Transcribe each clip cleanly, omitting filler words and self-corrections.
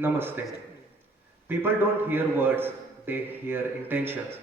Namaste. People don't hear words, they hear intentions.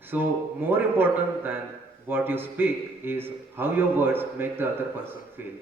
So, more important than what you speak is how your words make the other person feel.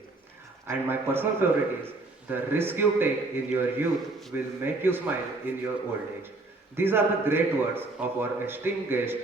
And my personal favorite is the risk you take in your youth will make you smile in your old age. These are the great words of our esteemed guest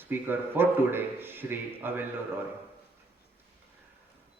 speaker for today, Shri Avelo Roy.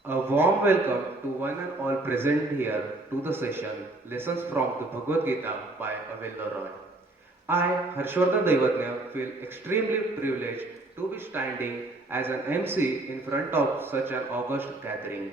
A warm welcome to one and all present here to the session Lessons from the Bhagavad Gita by Avelo Roy. I, 𝗗𝗏𝗄𝗲, feel extremely privileged to be standing as an MC in front of such an august gathering.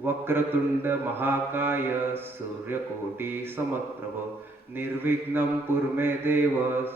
Vakratunda Mahakaya Suryakoti Samaprabha Nirvignam Purme Deva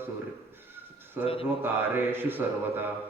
Sarvakareshu Sarvada.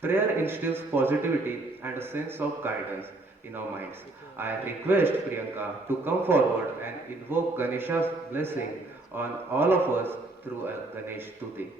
Prayer instills positivity and a sense of guidance in our minds. I request Priyanka to come forward and invoke Ganesha's blessing on all of us through a Ganesh Stuti.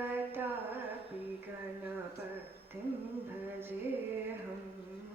Vatapi गणपतिं भजेऽहं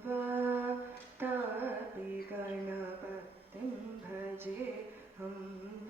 Vatapi गणपतिं भजेऽहं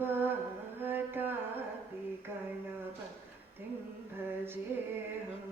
Vatapi गणपतिं भजेऽहं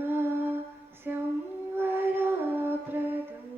वारणास्यं वरप्रदं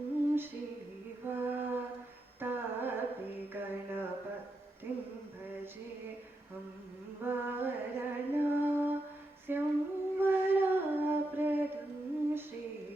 शिवातापि गणपतिं भजेऽहं वारणास्यं वरप्रदं शिवातापि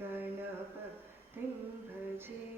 गणपतिं भजे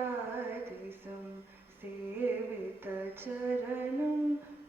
भूतादिसं सेवितचरणं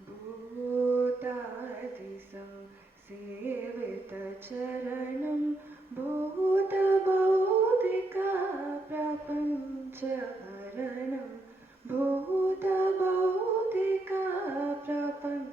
भूतादिसं सेवितचरणं भूतभौतिका प्रपञ्चभरणं भूतभौतिका प्रपञ्चभरणं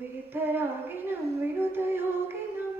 वितरागिनं विनुतयोगिनं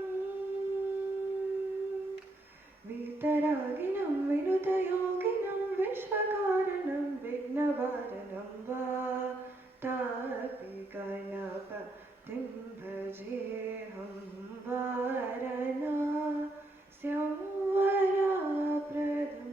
वितरागिनं विनुतयोगिनं विश्वकारणं विघ्नवारणं वातापि गणपतिं भजेऽहं वारणास्यं वरप्रदं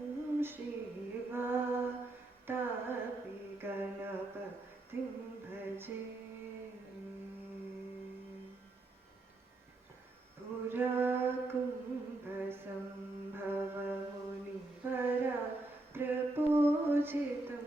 शिवातापि गणपतिं भजे पुरा कुम्भसम्भवमुनिवरा प्रपूजितं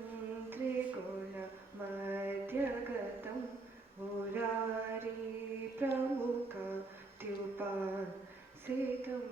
त्रिगुणमध्यगतं मुरारिप्रमुखत्युपासितं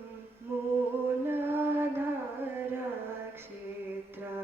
मूलाधाराक्षेत्रा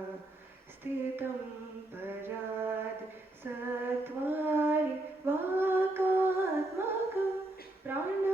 स्थितं पराद् सत्वारि वाकात्मकं प्राणवास्वरूप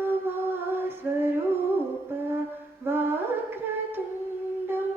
वाक्रतुण्डम्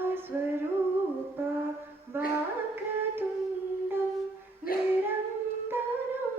प्राणवास्वरूप वाक्रतुण्डं निरन्तरं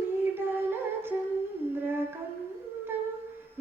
निदलचन्द्रकन्दं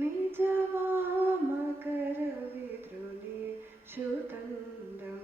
निजवामकरविद्रुलीषुतन्दं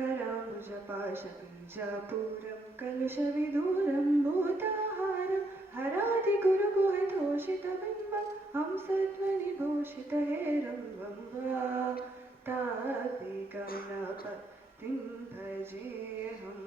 कराम्बुजपाशबीजापूरं कलुषविदूरं भूताहारं हरादिगुरुगुहतोषितबिम्बं हंसध्वनिभूषितहेरम्बं वातापि गणपतिं भजेऽहं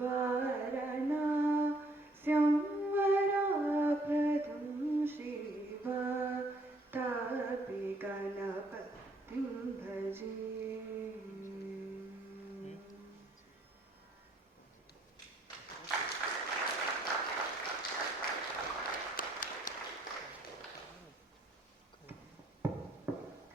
वारणास्यं वरप्रदं शिवातापि गणपतिं भजे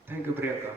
Thank you, Priyanka.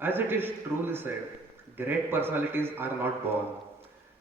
As it is truly said, great personalities are not born.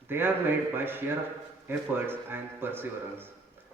They are made by sheer efforts, and perseverance.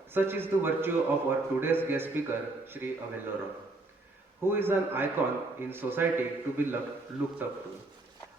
Such is the virtue of our today's guest speaker, Shri Avelo Roy, who is an icon in society to be looked up to.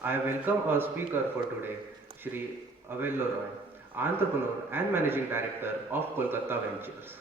I welcome our speaker for today, Shri Avelo Roy, entrepreneur and managing director of KolkataVentures.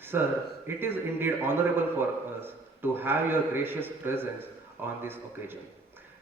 Sir, it is indeed honorable for us to have your gracious presence on this occasion.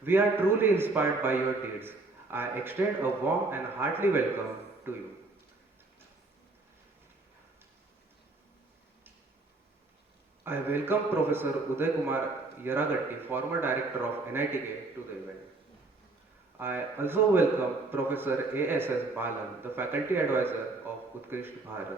We are truly inspired by your deeds. I extend a warm and heartily welcome to you. I welcome Professor 𝗗𝗗𝗃𝗗𝗃, former director of NITK, to the event. I also welcome Professor 𝗂𝗗𝘂𝗲𝗃, the faculty advisor of 𝗗𝗗𝘃𝗲.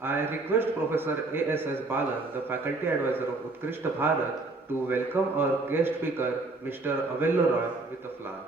I request Professor 𝗂𝗗𝗃𝗃𝗃, the faculty advisor of 𝗗𝗗𝘃𝗃, to welcome our guest speaker, Mr. Avelo Roy, with a flower.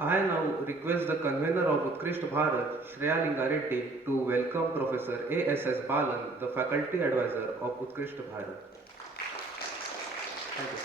I now request the convener of 𝗗𝗗𝘃𝗃𝗃, 𝗩𝗲𝗃𝗃, to welcome Professor 𝗂𝗂𝗃𝗃𝗃, the faculty advisor of 𝗗𝗗𝘃𝗃. Thank you.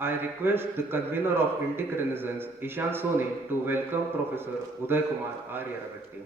I request the convener of Indic Renaissance Lecture Series to welcome Professor 𝗗𝗗𝘃𝗃𝗃.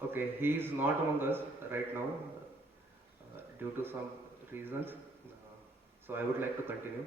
Okay, he is not among us right now due to some reasons. So I would like to continue.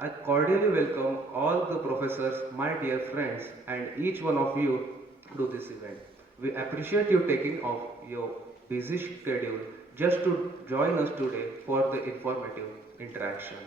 I cordially welcome all the professors, my dear friends, and each one of you to this event. We appreciate you taking off your busy schedule just to join us today for the informative interaction.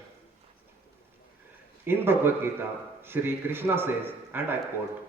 In Bhagavad Gita, Shri Krishna says, and I quote,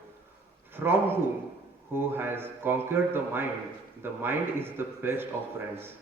"From who has conquered the mind is the best of friends.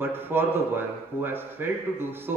But for the one who has failed to do so,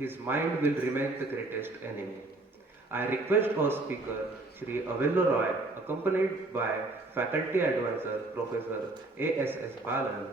his mind will remain the greatest enemy." I request our speaker, Shri Avelo Roy, accompanied by faculty advisor Professor 𝗂𝗃𝗃𝗃𝗃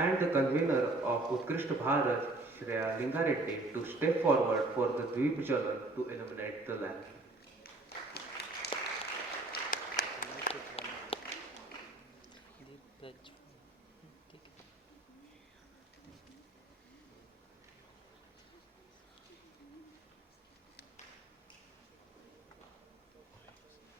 and the convener of 𝗗𝗗𝘃𝗃𝗃, 𝗩𝗲𝗃𝗃𝗃, to step forward for the 𝗩𝗲𝗃𝗃 to illuminate the lamp.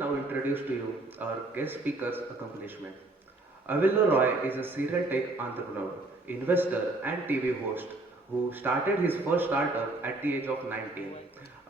Now introduce to you our guest speaker's accomplishment. Avelo Roy is a serial tech entrepreneur, investor and TV host who started his first startup at the age of 19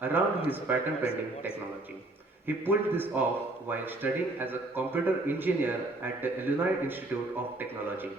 around his patent pending technology. He pulled this off while studying as a computer engineer at the Illinois Institute of Technology.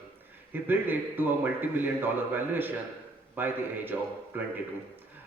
He built it to a multi-million-dollar valuation by the age of 22.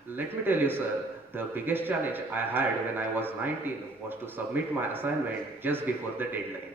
Let me tell you, sir, the biggest challenge I had when I was 19 was to submit my assignment just before the deadline.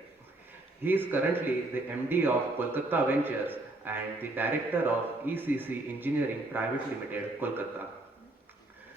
He is currently the MD of KolkataVentures and the director of ECC Engineering Private Limited, Kolkata.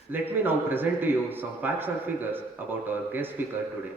Let me now present to you some facts and figures about our guest speaker today.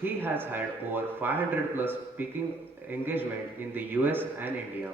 He has had over 500 plus speaking engagement in the US and India,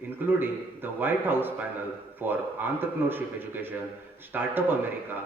including the White House panel for entrepreneurship education, Startup America,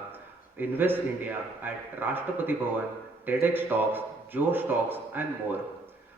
Invest India at Rashtrapati Bhavan, TEDx Talks, Josh Talks, and more.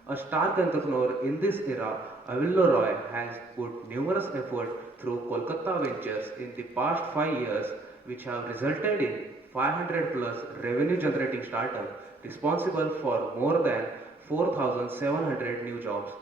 A stark entrepreneur in this era, Avelo Roy has put numerous efforts through KolkataVentures in the past 5 years, which have resulted in 500 plus revenue generating startups responsible for more than 4,700 new jobs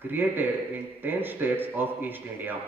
created in 10 states of East India.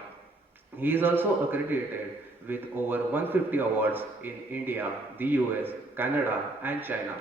He is also accredited with over 150 awards in India, the US, Canada, and China.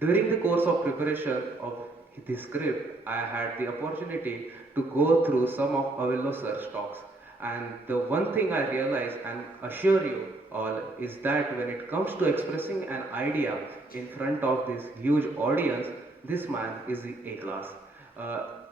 During the course of preparation of this script, I had the opportunity to go through some of Avelo sir's talks. And the one thing I realize and assure you all is that when it comes to expressing an idea in front of this huge audience, this man is the A class.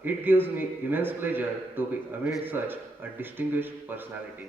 It gives me immense pleasure to be amid such a distinguished personality.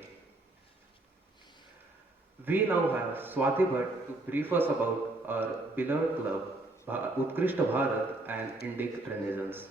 We now have 𝗧𝗶𝗺𝗲 to brief us about our beloved club, 𝗗𝗗𝘁𝗲 and Indic Renaissance.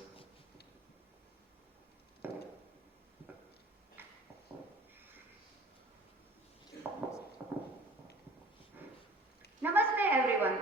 Namaste everyone.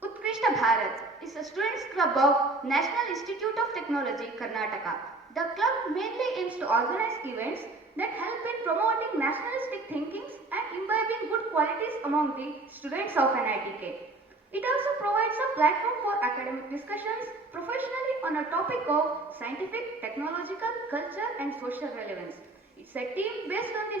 𝗗𝗗𝘁𝗲 is a students club of National Institute of Technology, Karnataka. The club mainly aims to organize events that help in promoting nationalistic thinkings and imbibing good qualities among the students of NITK. It also provides a platform for academic discussions professionally on a topic of scientific, technological, culture and social relevance. It's a team based on the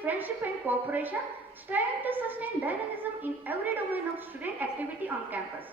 friendship and cooperation, striving to sustain dynamism in every domain of student activity on campus.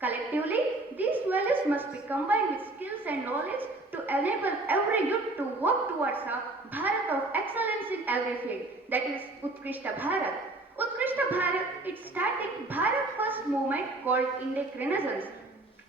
Collectively, these values must be combined with skills and knowledge to enable every youth to work towards a Bharat of excellence in every field, that is 𝗗𝗗𝘁𝗲. 𝗗𝗗𝘁𝗲, it's starting Bharat first movement called Indic Renaissance.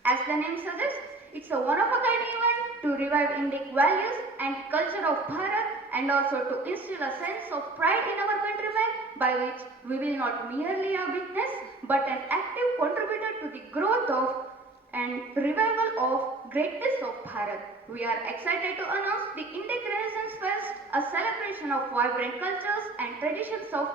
As the name suggests, it's a one-of-a-kind event to revive Indic values and culture of Bharat and also to instill a sense of pride in our countrymen by which we will not merely a witness but an active contributor to the growth of and revival of greatness of Bharat. We are excited to announce the Indic Renaissance Fest, a celebration of vibrant cultures and traditions of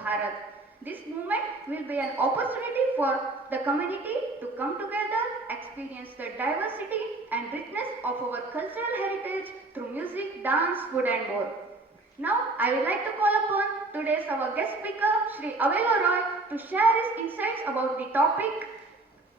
Bharat. This movement will be an opportunity for the community to come together, experience the diversity and richness of our cultural heritage through music, dance, food and more. Now, I would like to call upon today's our guest speaker, Shri Avelo Roy, to share his insights about the topic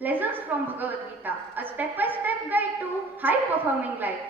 Lessons from Bhagavad Gita, a step-by-step guide to high-performing life.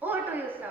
Over to you, sir.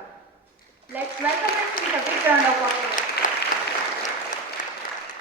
Let's welcome him with a big round of applause.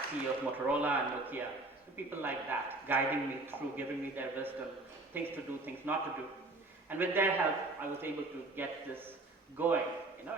CEO of Motorola and Nokia, people like that, guiding me through, giving me their wisdom, things to do, things not to do. And with their help, I was able to get this going, in a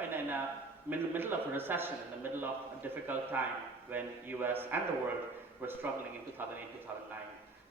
middle of a recession, in the middle of a difficult time when US and the world were struggling in 2008, 2009.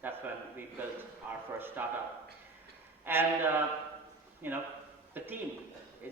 That's when we built our first startup. And, the team,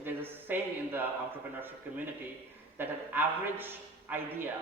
there's a saying in the entrepreneurship community that an average idea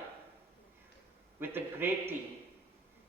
with a great team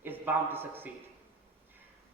is bound to succeed.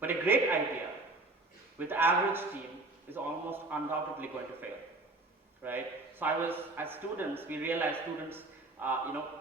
But a great idea with the average team is almost undoubtedly going to fail, right? So as students, we realized students,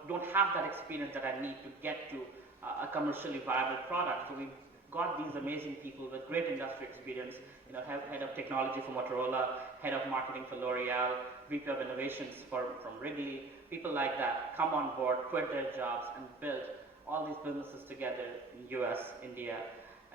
don't have that experience that I need to get to a commercially viable product. So we got these amazing people with great industry experience, head of technology for Motorola, head of marketing for L'Oreal, VP of innovations from Wrigley, people like that come on board, quit their jobs and build all these businesses together in US, India,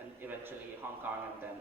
and eventually Hong Kong and then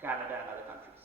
Canada and other countries.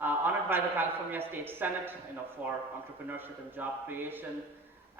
Honored by the California State Senate, for entrepreneurship and job creation.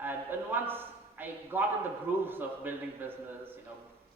And once I got in the grooves of building business,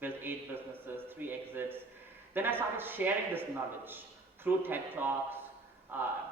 built 8 businesses, 3 exits, then I started sharing this knowledge through TED Talks,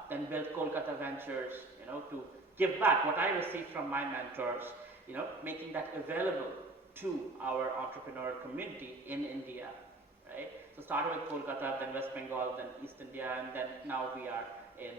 then built KolkataVentures, to give back what I received from my mentors, making that available to our entrepreneur community in India, right? So started with Kolkata, then West Bengal, then East India, and then now we are in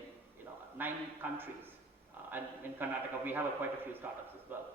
9 countries. And in Karnataka, we have quite a few startups as well.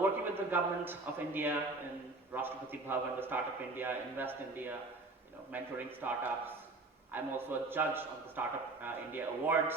Working with the government of India in 𝗗𝗏𝗃 Bhavan, the Startup India, Invest India, mentoring startups. I'm also a judge of the Startup India Awards.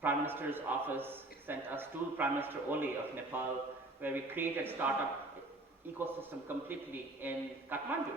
Prime Minister's office sent us to Prime Minister Oli of Nepal, where we created startup ecosystem completely in Kathmandu,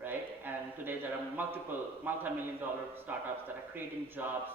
right? And today there are multiple multi-million-dollar startups that are creating jobs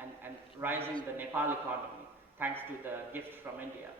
and rising the Nepal economy, thanks to the gift from India.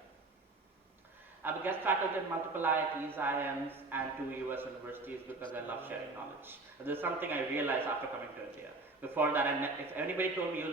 I'm a guest faculty at multiple IITs, IIMs, and 2 US universities because I love sharing knowledge. This is something I realized after coming to India. Before that, if anybody told me,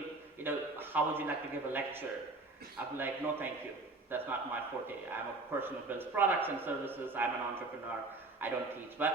how would you like to give a lecture? I'm like, no thank you. That's not my forte. I'm a person who builds products and services. I'm an entrepreneur. I don't teach. But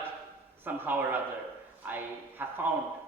somehow or other, I have found,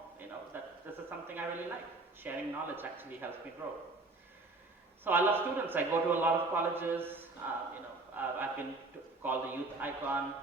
that this is something I really like. Sharing knowledge actually helps me grow. So I love students. I go to a lot of colleges. I've been called the youth icon.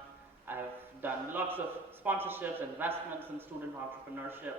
I've done lots of sponsorships, investments in student entrepreneurship.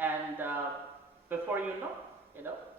And before you know,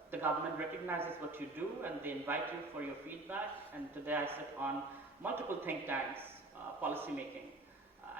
the government recognizes what you do and they invite you for your feedback. And today I sit on multiple think tanks, policy making,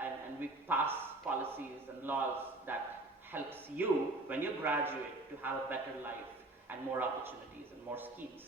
and we pass policies and laws that helps you, when you graduate, to have a better life and more opportunities and more schemes.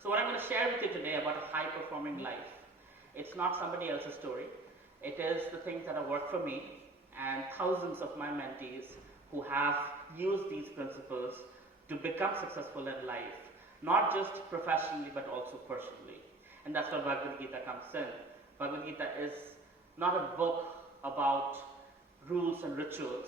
So what I'm going to share with you today about a high-performing life, it's not somebody else's story. It is the things that have worked for me and thousands of my mentees who have used these principles to become successful in life, not just professionally but also personally. And that's where Bhagavad Gita comes in. Bhagavad Gita is not a book about rules and rituals.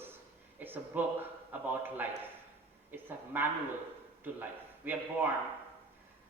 It's a book about life. It's a manual to life. We are born,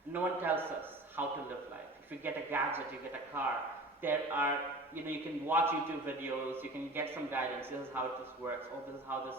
no one tells us how to live life. If you get a gadget, you get a car, there are, you can watch YouTube videos, you can get some guidance, this is how this works, or this is how this,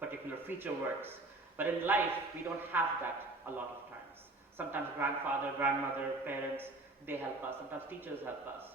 particular feature works. But in life, we don't have that a lot of times. Sometimes grandfather, grandmother, parents, they help us. Sometimes teachers help us.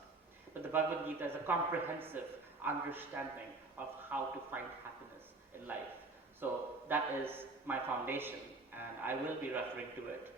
But the Bhagavad Gita is a comprehensive understanding of how to find happiness in life. So that is my foundation, and I will be referring to it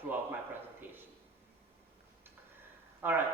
throughout my presentation. All right,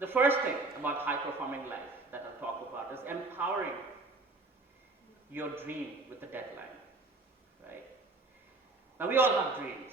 the first thing about high-performing life that I'll talk about is empowering your dream with a deadline, right? Now, we all have dreams,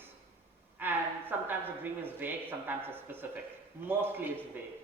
and sometimes the dream is vague, sometimes it's specific. Mostly it's vague.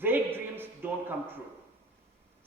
Vague dreams don't come true.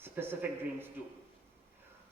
Specific dreams do.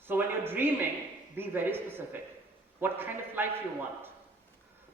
So when you're dreaming, be very specific. What kind of life you want?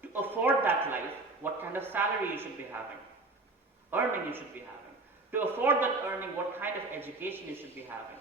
To afford that life, what kind of salary you should be having? Earning you should be having. To afford that earning, what kind of education you should be having?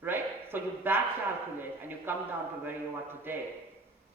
Right? So you back calculate and you come down to where you are today,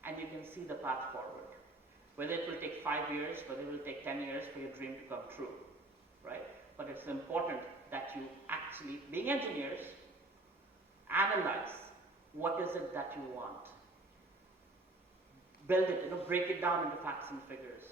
and you can see the path forward. Whether it will take 5 years, whether it will take 10 years for your dream to come true. Right? But it's important that you actually, being engineers, analyze what is it that you want. Build it, break it down into facts and figures,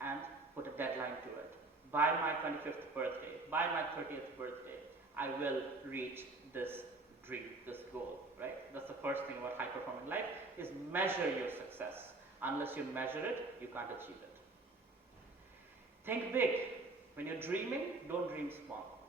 and put a deadline to it. By my 25th birthday, by my 30th birthday, I will reach this dream, this goal, right? That's the first thing about high-performing life, is measure your success. Unless you measure it, you can't achieve it. Think big. When you're dreaming, don't dream small.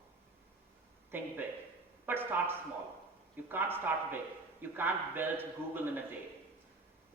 Think big, but start small. You can't start big. You can't build Google in a day,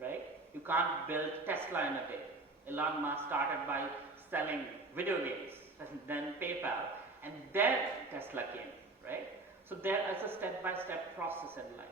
right? You can't build Tesla in a day. Elon Musk started by selling video games, and then PayPal, and then Tesla came, right? So there is a step-by-step process in life.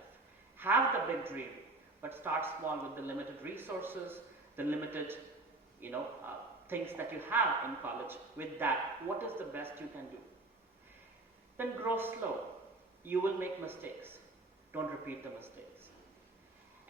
Have the big dream, but start small with the limited resources, the limited, things that you have in college. With that, what is the best you can do? Then grow slow. You will make mistakes. Don't repeat the mistakes.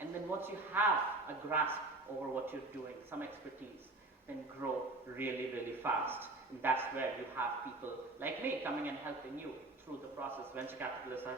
And then once you have a grasp over what you're doing, some expertise, then grow really, really fast. And that's where you have people like me coming and helping you through the process. Venture capitalists are,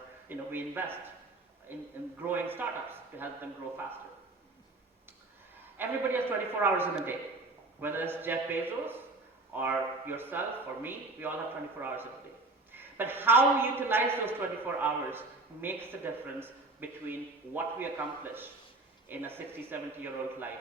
we invest in growing startups to help them grow faster. Everybody has 24 hours in a day. Whether it's Jeff Bezos or yourself or me, we all have 24 hours in a day. But how we utilize those 24 hours makes the difference between what we accomplish in a 60, 70-year-old life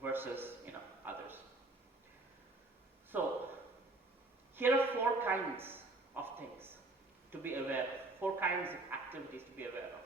versus, others. So, here are 4 kinds of things to be aware of, 4 kinds of activities to be aware of.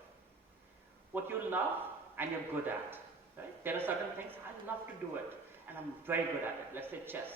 What you love and you're good at, right? There are certain things, I love to do it, and I'm very good at it. Let's say chess,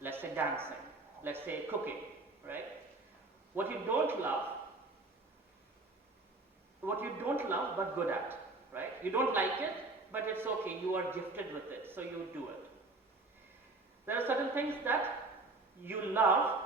let's say dancing, let's say cooking, right? What you don't love but good at, right? You don't like it, but it's okay, you are gifted with it, so you do it. There are certain things that you love,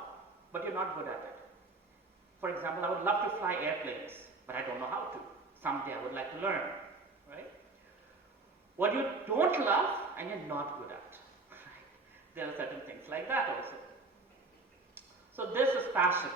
but you're not good at it. For example, I would love to fly airplanes, but I don't know how to. Someday I would like to learn, right? what you don't love and you're not good at. Right? There are certain things like that also. So this is passion.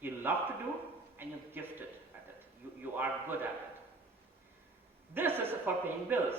You love to do and you're gifted at it. You are good at it. This is for paying bills.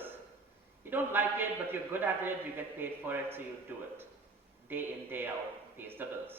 You don't like it, but you're good at it, you get paid for it, so you do it. Day in, day out, pays the bills.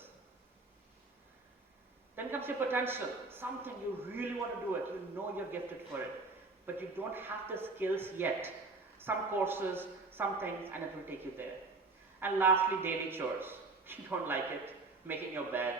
Then comes your potential, something you really want to do it, you know you're gifted for it, but you don't have the skills yet. Some courses, some things, and it will take you there. And lastly, daily chores. You don't like it, making your bed,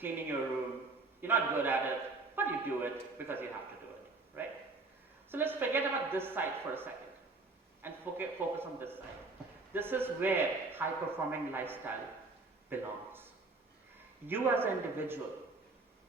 cleaning your room, you're not good at it, but you do it because you have to do it, right? So let's forget about this side for a second and focus on this side. This is where high-performing lifestyle belongs. You as an individual,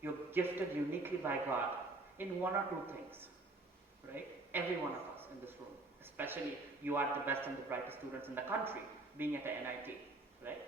you're gifted uniquely by God in one or two things, right? Every one of us in this room, especially you are the best and the brightest students in the country, being at the NIT, right?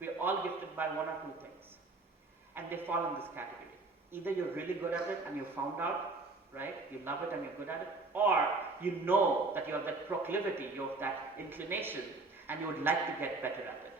We're all gifted by one or two things, and they fall in this category. Either you're really good at it and you found out, right? You love it and you're good at it, or you know that you have that proclivity, you have that inclination, and you would like to get better at it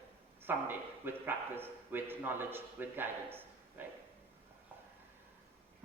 someday with practice, with knowledge, with guidance, right?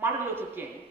Martin Luther King,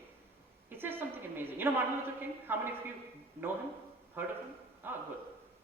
he says something amazing. You know Martin Luther King? How many of you know him? Heard of him? Oh, good.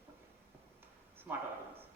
Okay. Smart audience.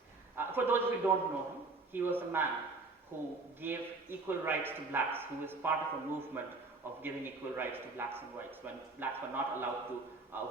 For those of you who don't know him, he was a man who gave equal rights to blacks, who was part of a movement of giving equal rights to blacks and whites. When blacks were not allowed to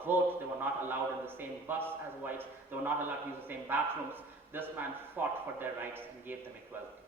vote, they were not allowed in the same bus as whites, they were not allowed to use the same bathrooms. This man fought for their rights and gave them equality.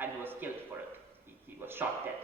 And he was killed for it. He was shot dead.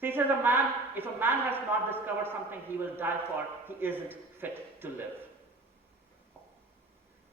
So he says if a man has not discovered something he will die for, he isn't fit to live.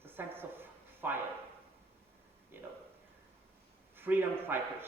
It's a sense of fire, you know. Freedom fighters.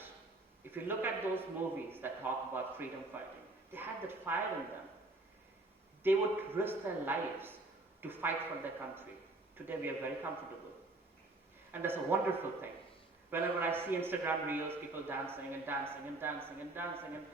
If you look at those movies that talk about freedom fighting, they had that fire in them. They would risk their lives to fight for their country. Today we are very comfortable. And that's a wonderful thing. Whenever I see Instagram reels, people dancing and dancing and dancing and dancing, and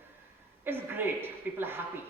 it's great. People are happy.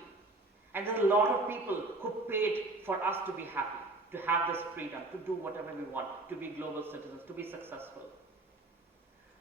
And there's a lot of people who paid for us to be happy, to have this freedom, to do whatever we want, to be global citizens, to be successful.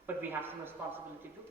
But we have some responsibility too.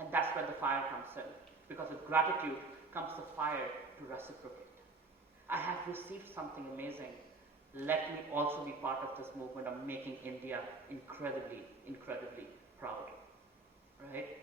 And that's where the fire comes in. Because with gratitude comes the fire to reciprocate. I have received something amazing. Let me also be part of this movement of making India incredibly, incredibly proud. Right?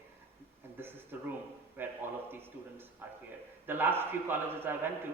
And this is the room where all of these students are here. The last few colleges I went to,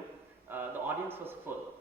the audience was full.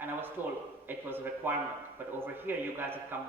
And I was told it was a requirement. But over here, you guys have come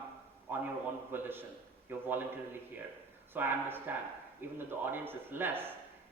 on your own volition. You're voluntarily here. So I understand, even though the audience is less,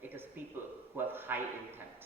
it is people who have high intent.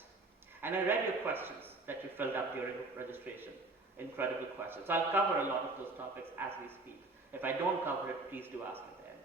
And I read your questions that you filled up during registration. Incredible questions. So I'll cover a lot of those topics as we speak. If I don't cover it, please do ask at the end.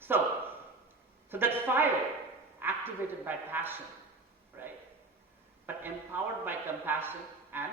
So that fire, activated by passion, right? But empowered by compassion and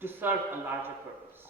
to serve a larger purpose.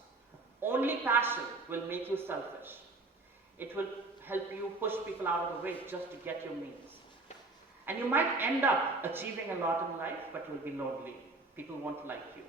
Only passion will make you selfish. It will help you push people out of the way just to get your needs. And you might end up achieving a lot in life, but you'll be lonely. People won't like you,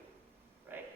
right?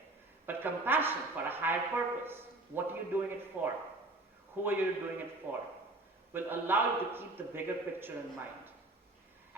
But compassion for a higher purpose, what are you doing it for? Who are you doing it for? Will allow you to keep the bigger picture in mind.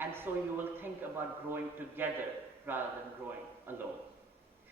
And so you will think about growing together rather than growing alone.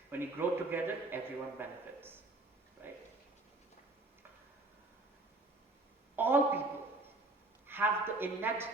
When you grow together, everyone benefits, right? All people have the innate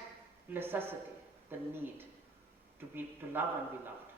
necessity, the need to love and be loved.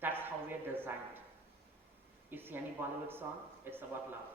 That's how we are designed. You see any Bollywood song, it's about love.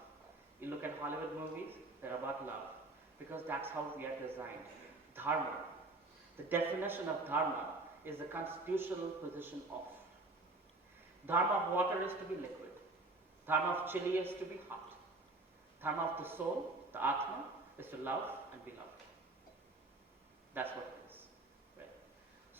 You look at Hollywood movies, they're about love. Because that's how we are designed. Dharma. The definition of dharma is the constitutional position of. Dharma of water is to be liquid. Dharma of chili is to be hot. Dharma of the soul, the Atma, is to love and be loved. That's what it is. Right?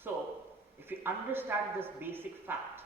So, if you understand this basic fact,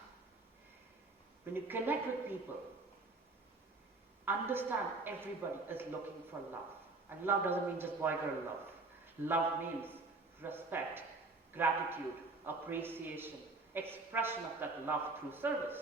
when you connect with people, understand everybody is looking for love. And love doesn't mean just boy-girl love. Love means respect, gratitude, appreciation, expression of that love through service.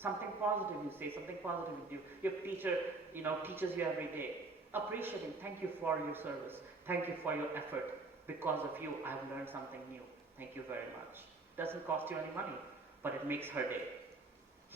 something positive you say, something positive you do. Your teacher, teaches you every day. Appreciating, thank you for your service. Thank you for your effort. Because of you, I've learned something new. Thank you very much. Doesn't cost you any money, but it makes her day.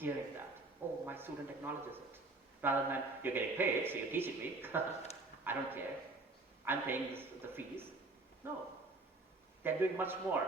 Hearing that, oh, my student acknowledges it. Rather than, you're getting paid, so you're teaching me. I don't care. I'm paying the fees. No. They're doing much more.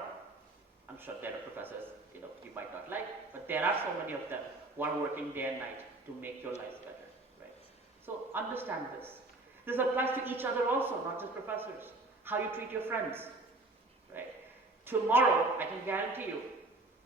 I'm sure there are professors, you might not like, but there are so many of them who are working day and night to make your lives better, right? So understand this. This applies to each other also, not just professors. How you treat your friends, right? Tomorrow, I can guarantee you,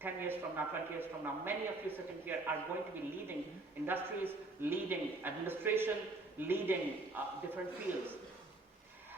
10 years from now, 20 years from now, many of you sitting here are going to be leading industries, leading administration, leading different fields.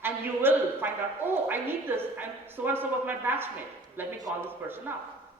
And you will find out, oh, I need this, and so was my batchmate. Let me call this person up.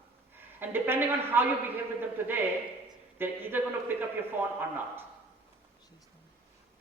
And depending on how you behave with them today, they're either going to pick up your phone or not.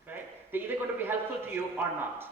Right? They're either going to be helpful to you or not.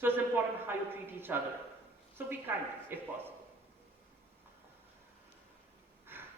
So it's important how you treat each other. So be kind, if possible.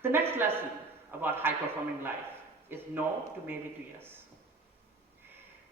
The next lesson about high-performing life is no to maybe to yes.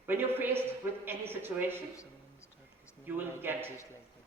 When you're faced with any situation, you will get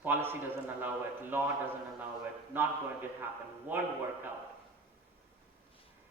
policy doesn't allow it, law doesn't allow it, not going to happen, won't work out.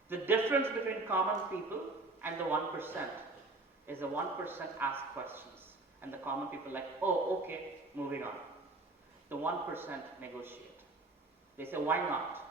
The difference between common people and the 1% is the 1% ask questions, and the common people like, oh, okay, moving on. The 1% negotiate. They say, why not?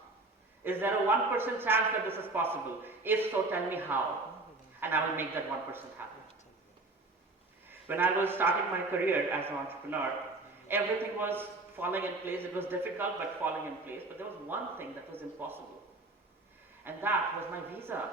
Is there a 1% chance that this is possible? If so, tell me how, and I will make that 1% happen. When I was starting my career as an entrepreneur, everything was falling in place. It was difficult, but falling in place. But there was one thing that was impossible, and that was my visa.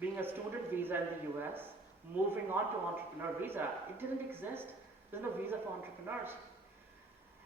Being a student visa in the US, moving on to entrepreneur visa, it didn't exist. There's no visa for entrepreneurs.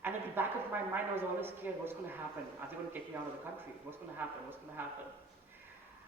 And in the back of my mind, I was always scared, what's going to happen? Are they going to kick me out of the country? What's going to happen? What's going to happen?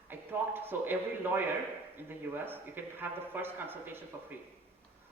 I talked, so every lawyer in the US, you can have the first consultation for free.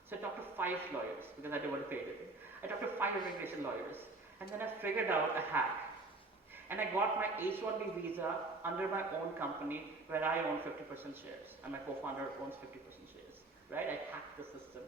So I talked to 5 lawyers, because I didn't want to pay it. I talked to 5 immigration lawyers, and then I figured out a hack. And I got my H-1B visa under my own company, where I own 50% shares, and my co-founder owns 50% shares, right? I hacked the system.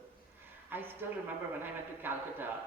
I still remember when I went to Calcutta,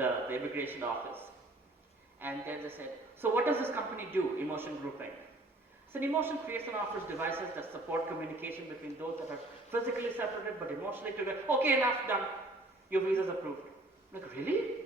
the immigration office, and they just said, so what does this company do, emotion grouping? So emotion creates and offers devices that support communication between those that are physically separated but emotionally together. Okay, enough, done. Your visa's approved. I'm like, really?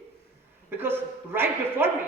Because right before me,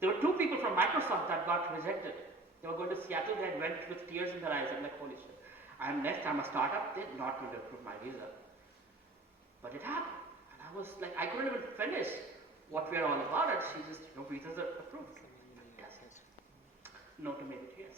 there were 2 people from Microsoft that got rejected. They were going to Seattle, they went with tears in their eyes. I'm like, holy shit. I'm a startup, they're not going to approve my visa. But it happened. And I was like, I couldn't even finish what we're all about. And she just, your visa's are approved. Yes. No to maybe to yes.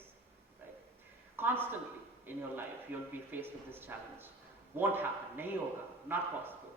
Constantly in your life, you'll be faced with this challenge. Won't happen, nahi hoga, not possible.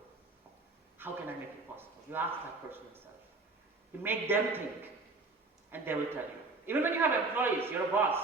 How can I make it possible? You ask that person yourself. You make them think, and they will tell you. Even when you have employees, you're a boss.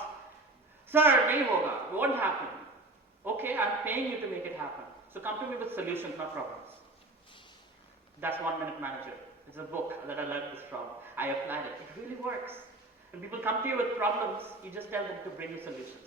Sir, nahi hoga, won't happen. Okay, I'm paying you to make it happen. So come to me with solutions, not problems. That's 1 Minute Manager. It's a book that I learned this from. I applied it. It really works. When people come to you with problems, you just tell them to bring you solutions.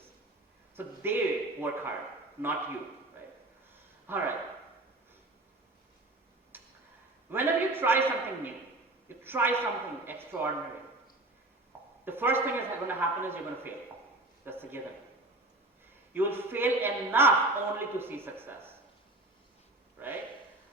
So they work hard, not you, right? All right. Whenever you try something new, you try something extraordinary, the first thing that's going to happen is you're going to fail. That's a given. You will fail enough only to see success, right?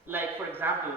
Like, for example,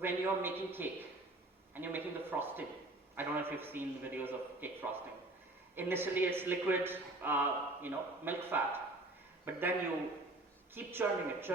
when you're making cake and you're making the frosting, I don't know if you've seen videos of cake frosting. Initially, it's liquid, milk fat, but then you keep churning it,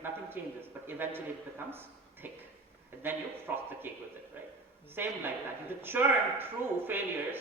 nothing changes, but eventually it becomes thick, and then you frost the cake with it, right? Same like that. You churn through failures,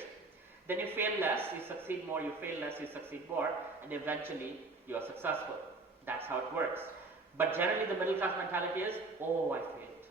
then you fail less, you succeed more, you fail less, you succeed more, and eventually you are successful. That's how it works. But generally the middle class mentality is, oh, I failed.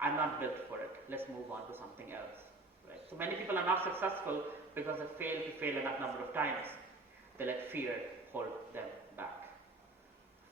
I'm not built for it. Let's move on to something else. Right? So many people are not successful because they fail enough number of times. They let fear hold them back.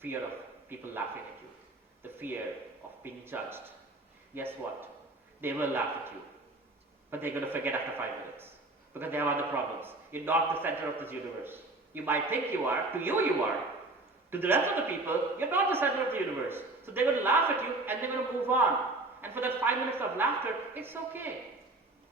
Fear of people laughing at you. The fear of being judged. Guess what? They will laugh at you. But they're going to forget after 5 minutes. because they have other problems. You're not the center of this universe. You might think you are. To you, you are. To the rest of the people, you're not the center of the universe. So they're going to laugh at you and they're going to move on. And for that 5 minutes of laughter, it's okay.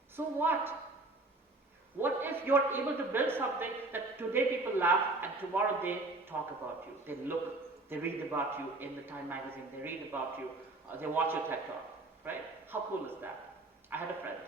So what? What if you're able to build something that today people laugh and tomorrow they talk about you? They look, they read about you in the Time magazine, they read about you, they watch your TED Talk, right? How cool is that? I had a friend.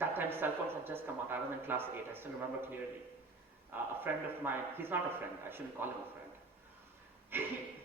That time cell phones had just come out. I was in class 8, I still remember clearly. A friend of mine, he's not a friend, I shouldn't call him a friend.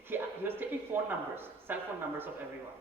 he was taking phone numbers, cell phone numbers of everyone.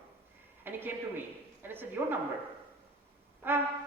And he came to me and he said, your number?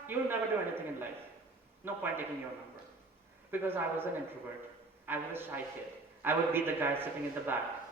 You'll never do anything in life. No point taking your number. Because I was an introvert. I was a shy kid. I would be the guy sitting in the back,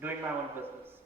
doing my own business.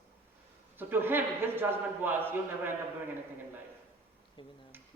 So to him, his judgment was, you'll never end up doing anything in life.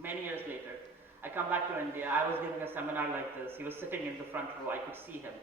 Many years later, I come back to India. I was giving a seminar like this. He was sitting in the front row. I could see him.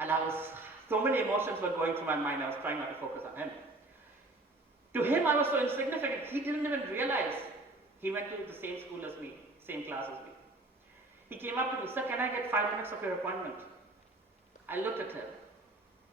And so many emotions were going through my mind. I was trying not to focus on him. To him, I was so insignificant. He didn't even realize. He went to the same school as me, same class as me. He came up to me, sir, can I get 5 minutes of your appointment? I looked at him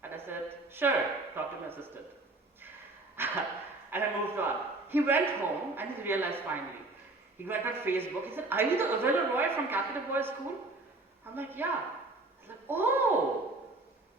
and I said, sure, talk to my assistant. And I moved on. He went home and he realized finally. He went on Facebook. He said, are you the Avelo Roy from Calcutta Boys School? I'm like, yeah. He's like, oh,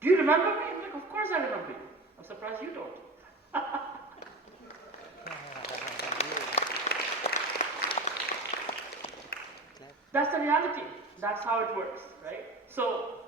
do you remember me? I'm like, of course I remember you. I'm surprised you don't. That's the reality. That's how it works, right? So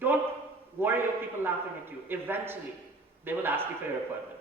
don't worry of people laughing at you. Eventually, they will ask you for your appointment.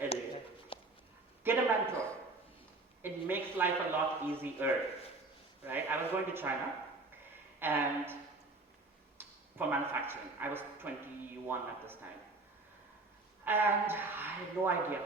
Anyway, get a mentor. It makes life a lot easier, right? I was going to China and for manufacturing. I was 21 at this time. And I had no idea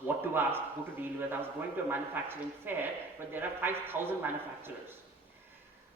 what to ask, who to deal with. I was going to a manufacturing fair where there are 5,000 manufacturers.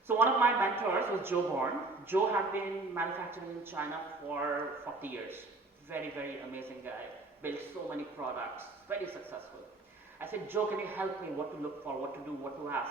So one of my mentors was 𝗂𝗶𝗺𝗲. Joe had been manufacturing in China for 40 years. Very, very amazing guy. Built so many products, very successful. I said, Joe, can you help me what to look for, what to do, what to ask?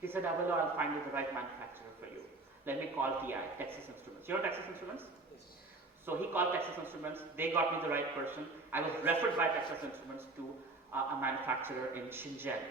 He said, Avelo, I'll find you the right manufacturer for you. Let me call TI, Texas Instruments. You know Texas Instruments? Yes. So he called Texas Instruments. They got me the right person. I was referred by Texas Instruments to a manufacturer in Shenzhen.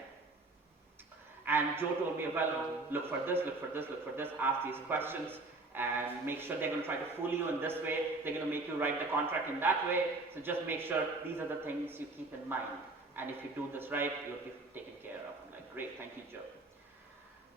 And Joe told me, Avelo, look for this, look for this, look for this, ask these questions, and make sure they're going to try to fool you in this way. They're going to make you write the contract in that way. So just make sure these are the things you keep in mind. And if you do this right, you'll be taken care of. I'm like, great, thank you, Joe.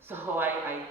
So I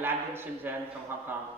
land in Shenzhen from Hong Kong,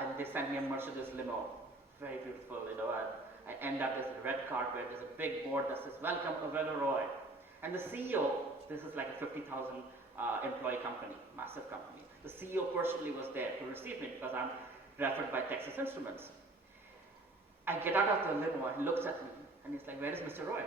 and they send me a Mercedes limo. Very beautiful, you know, and I end up, there's a red carpet, there's a big board that says, welcome to Avelo Roy. And the CEO, this is like a 50,000 employee company, massive company. The CEO personally was there to receive me because I'm referred by Texas Instruments. I get out of the limo and he looks at me and he's like, where is Mr. Roy?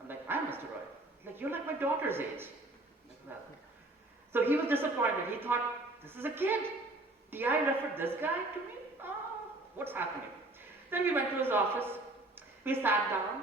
I'm like, I'm Mr. Roy. He's like, you're like my daughter's age. I'm like, well. So he was disappointed. He thought, this is a kid. TI referred this guy to me? Oh, what's happening? Then we went to his office. We sat down.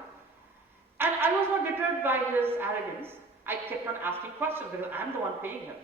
And I was not deterred by his arrogance. I kept on asking questions because I'm the one paying him.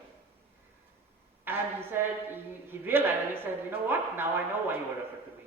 And he said, he realized and he said, you know what? Now I know why you were referred to me.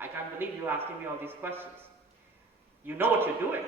I can't believe you're asking me all these questions. You know what you're doing.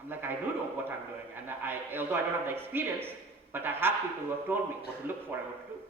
I'm like, I do know what I'm doing. And although I don't have the experience, but I have people who have told me what to look for and what to do.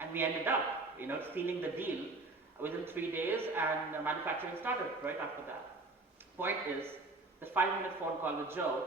And we ended up, you know, sealing the deal within 3 days, and manufacturing started right after that. Point is, the 5-minute phone call with Joe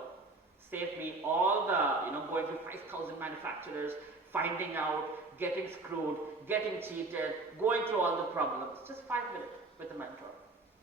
saved me all the, you know, going to 5,000 manufacturers, finding out, getting screwed, getting cheated, going through all the problems. Just 5 minutes with a mentor,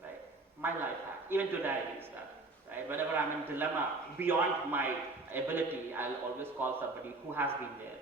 right? My life hack. Even today I use that, right? Whenever I'm in dilemma beyond my ability, I'll always call somebody who has been there.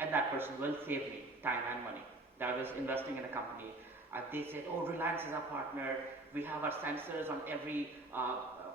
And that person will save me time and money. I was investing in a company, and they said, oh, Reliance is our partner. We have our sensors on every,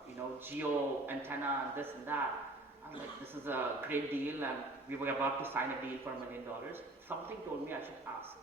you know, geo antenna and this and that. I'm like, this is a great deal, and we were about to sign a deal for $1 million. Something told me I should ask.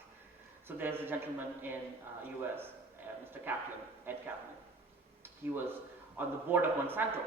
So there's a gentleman in US, Mr. Kaplan, Ed Kaplan. He was on the board of Monsanto,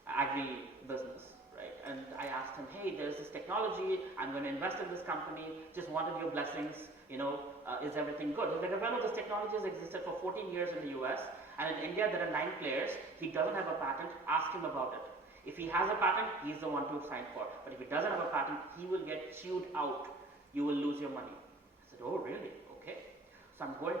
agri business, right? right? And I asked him, hey, there's this technology, I'm going to invest in this company, just wanted your blessings, is everything good? He's like, well, this technology has existed for 14 years in the US, and in India there are 9 players, he doesn't have a patent, ask him about it. If he has a patent, he's the one to sign for. But if he doesn't have a patent, he will get chewed out. You will lose your money. I said, oh, really? Okay. So I'm going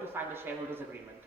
to sign the shareholders agreement.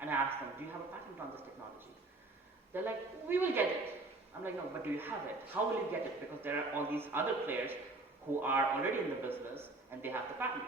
And I asked them, do you have a patent on this technology? They're like, we will get it. I'm like, no, but do you have it? How will you get it? Because there are all these other players who are already in the business and they have the patent.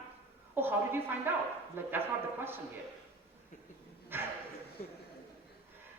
Oh, how did you find out? I'm like, that's not the question here.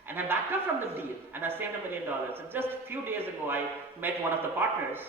And I backed up from the deal and I saved $1 million. And just a few days ago, I met one of the partners.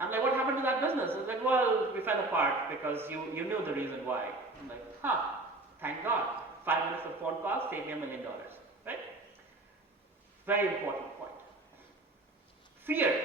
I'm like, what happened to that business? He's like, well, we fell apart because you knew the reason why. I'm like, thank God. 5 minutes of phone call saved me $1 million, right? Very important point. Fear.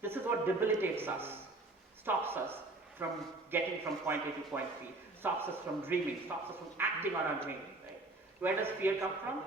This is what debilitates us, stops us from getting from point A to point B, stops us from dreaming, stops us from acting on our dream, right? Where does fear come from?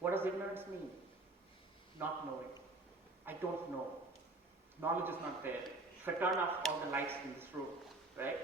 What does ignorance mean? Not knowing. I don't know. Knowledge is not there. If I turn off all the lights in this room, right,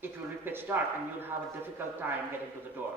it will be pitch dark and you'll have a difficult time getting to the door.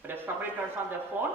But if somebody turns on their phone,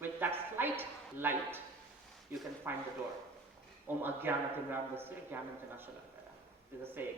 with that slight light, you can find the door. Om ajnanatirandasya jnananjanashalakaya. There's a saying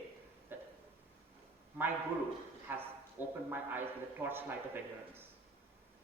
that my guru has opened my eyes with a torchlight of ignorance.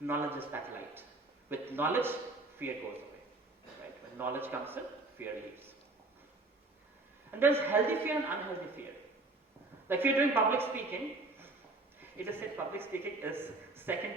Knowledge is that light. With knowledge, fear goes away. Right? When knowledge comes in, fear leaves. And there's healthy fear and unhealthy fear. Like if you're doing public speaking, it is said public speaking is second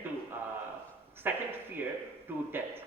fear to death.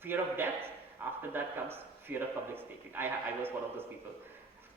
Fear of death, after that comes fear of public speaking. I was one of those people.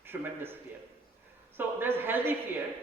Tremendous fear. So there's healthy fear,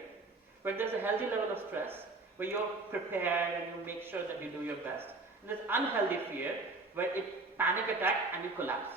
where there's a healthy level of stress, where you're prepared and you make sure that you do your best. And there's unhealthy fear, where it panic attack and you collapse.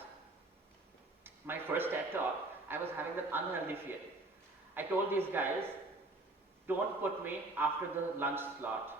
My first TED talk, I was having that unhealthy fear. I told these guys, don't put me after the lunch slot.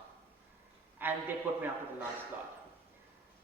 And they put me after the lunch slot.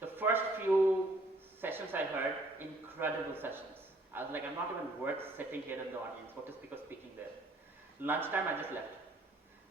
The first few sessions I heard, incredible sessions. I was like, I'm not even worth sitting here in the audience. What is because speaking there? Lunchtime, I just left.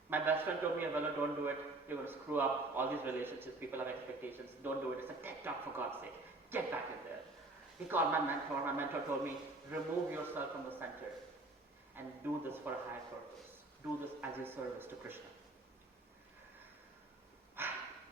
My best friend told me, Avelo, don't do it. You're going to screw up all these relationships. People have expectations. Don't do it. It's a TED talk, for God's sake. Get back in there. He called my mentor. My mentor told me, remove yourself from the center and do this for a higher purpose. Do this as a service to Krishna.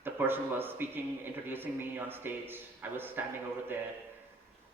The person was speaking, introducing me on stage. I was standing over there,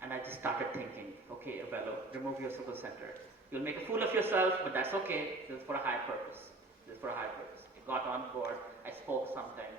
and I just started thinking, okay, Avelo, remove yourself from the center. You'll make a fool of yourself, but that's okay. This is for a higher purpose. This is for a higher purpose. I got on board, I spoke something,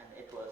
and it was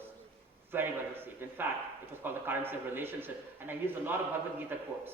very well received. In fact, it was called the currency of relationship, and I used a lot of Bhagavad Gita quotes.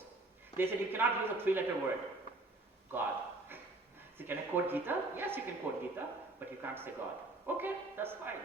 They said, you cannot use a 3-letter word, God. So can I quote Gita? Yes, you can quote Gita, but you can't say God. Okay, that's fine.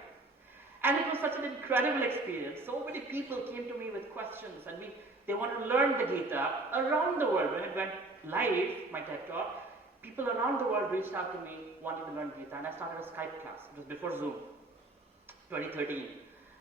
And it was such an incredible experience. So many people came to me with questions, and they wanted to learn the Gita around the world. When it went live, my TED talk, people around the world reached out to me wanting to learn Gita, and I started a Skype class. It was before Zoom, 2013.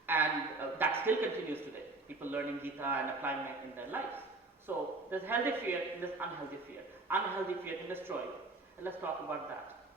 And that still continues today. People learning Gita and applying it in their lives. So there's healthy fear and there's unhealthy fear. Unhealthy fear can destroy you. And let's talk about that.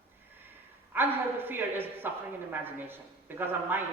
Unhealthy fear is suffering in imagination. Because our mind,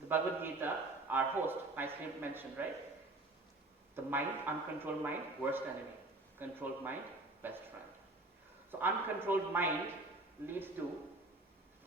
the Bhagavad Gita, our host nicely mentioned, right? The mind, uncontrolled mind, worst enemy. Controlled mind, best friend. So uncontrolled mind leads to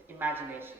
imagination.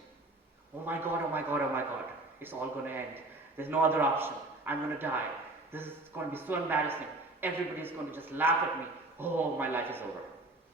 Oh my God, oh my God, oh my God. It's all going to end. There's no other option. I'm going to die. This is going to be so embarrassing. Everybody's going to just laugh at me. Oh, my life is over.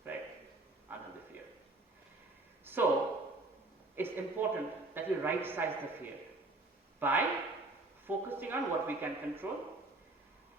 Right? Unhealthy fear. So, it's important that we right-size the fear by focusing on what we can control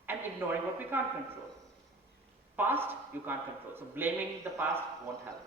and ignoring what we can't control. Past, you can't control. So blaming the past won't help.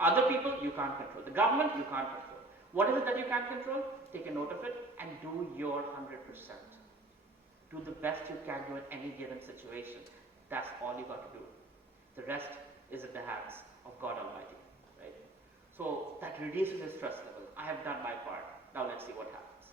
Other people, you can't control. The government, you can't control. What is it that you can't control? Take a note of it and do your 100%. Do the best you can do in any given situation. That's all you got to do. The rest is in the hands of God Almighty. Right? So that reduces your stress level. I have done my part. Now let's see what happens.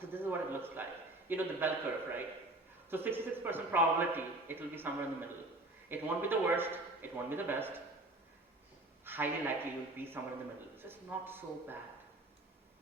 So this is what it looks like. You know the bell curve, right? So 66% probability, it will be somewhere in the middle. It won't be the worst, it won't be the best. Highly likely you will be somewhere in the middle. So it's not so bad,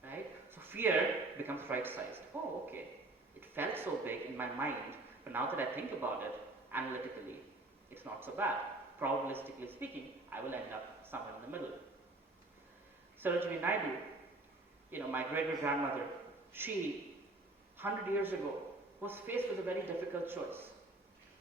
right? So fear becomes right-sized. Oh, okay. It felt so big in my mind, but now that I think about it analytically, it's not so bad. Probabilistically speaking, I will end up somewhere in the middle. Sarojini Naidu, my great-grandmother, she, 100 years ago, was faced with a very difficult choice,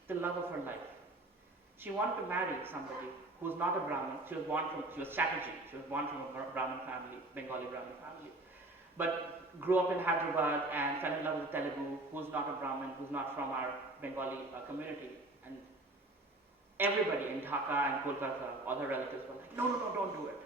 the love of her life. She wanted to marry somebody who was not a Brahmin. She was Chatterjee. She was born from a Brahmin family, Bengali Brahmin family. But grew up in Hyderabad and fell in love with Telugu, who's not a Brahmin, who's not from our Bengali community. And everybody in Dhaka and Kolkata, all her relatives were like, no, don't do it.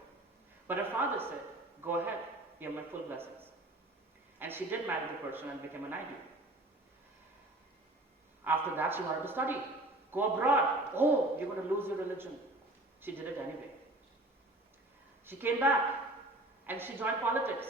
But her father said, go ahead, you have my full blessings. And she did marry the person and became an ideal. After that, she wanted to study. Go abroad. Oh, you're going to lose your religion. She did it anyway. She came back and she joined politics.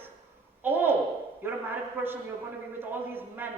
Oh, you're a married person. You're going to be with all these men.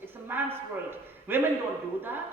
It's a man's world. Women don't do that.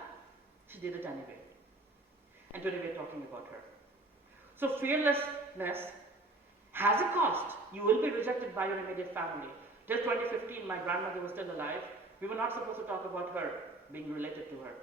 She did it anyway. And today we're talking about her. So fearlessness has a cost. You will be rejected by your immediate family. Till 2015, my grandmother was still alive. We were not supposed to talk about her, being related to her.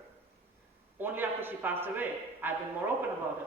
Only after she passed away, I've been more open about it.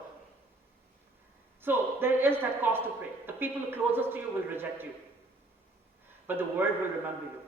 So there is that cost to pay. The people closest to you will reject you. But the world will remember you.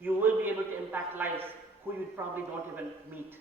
You will be able to impact lives who you probably don't even meet.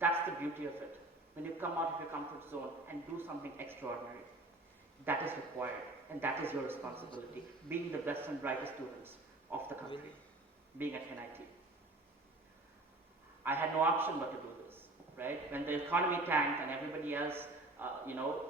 That's the beauty of it. When you come out of your comfort zone and do something extraordinary, that is required. And that is your responsibility. Being the best and brightest students of the country. Being at NIT. I had no option but to do this, right? When the economy tanked and everybody else,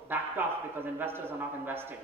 backed off because investors are not investing,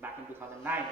back in 2009,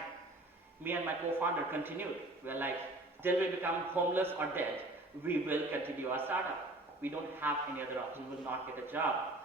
me and my co-founder continued. We're like, till we become homeless or dead, we will continue our startup. We don't have any other option. We will not get a job.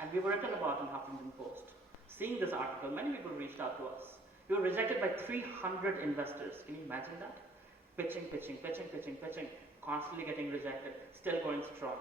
And we were written about in Huffington Post. Seeing this article, many people reached out to us. We were rejected by 300 investors. Can you imagine that? Pitching, constantly getting rejected, still going strong.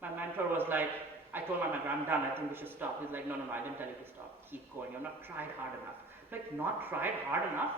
My mentor was like, I told my mentor, I'm done, I think we should stop. He's like, no, I didn't tell you to stop. Keep going, you've not tried hard enough. Like, not tried hard enough?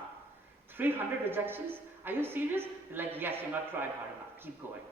300 rejections? Are you serious? He's like, yes, you've not tried hard enough. Keep going.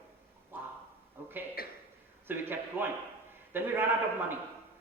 Wow, okay. So we kept going. Then we ran out of money,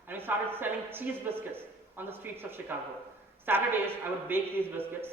and we started selling cheese biscuits on the streets of Chicago. Saturdays, I would bake these biscuits.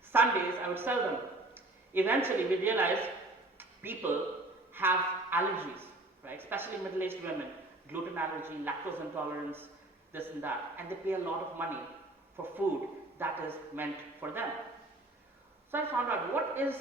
Sundays, I would sell them. Eventually, we realized people have allergies, right? Especially middle-aged women, gluten allergy, lactose intolerance, this and that. And they pay a lot of money for food that is meant for them. So I found out, what is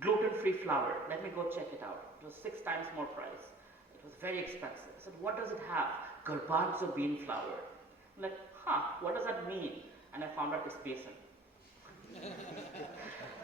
gluten-free flour? Let me go check it out. It was 6 times more price. It was very expensive. I said, what does it have? Garbanzo bean flour. I'm like, what does that mean? And I found out it's besan.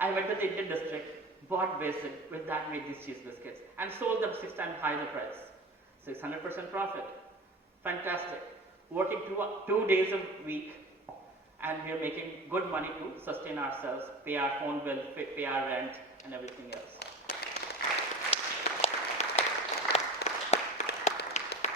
I went to the Indian district, bought besan, with that made these cheese biscuits, and sold them 6 times higher the price. 600% profit. Fantastic. Working 2 days a week, and we are making good money to sustain ourselves, pay our phone bill, pay our rent, and everything else.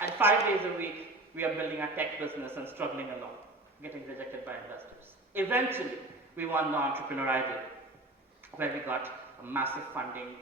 And 5 days a week, we are building our tech business and struggling along, getting rejected by investors. Eventually, we won the Entrepreneur Idol, where we got a massive funding,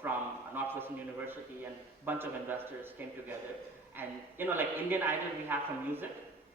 from Northwestern University, and a bunch of investors came together. And, like Indian Idol we have for music,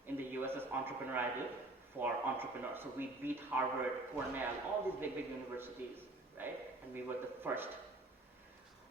in the US is Entrepreneur Idol for entrepreneurs. So we beat Harvard, Cornell, all these big universities, right? And we were the first.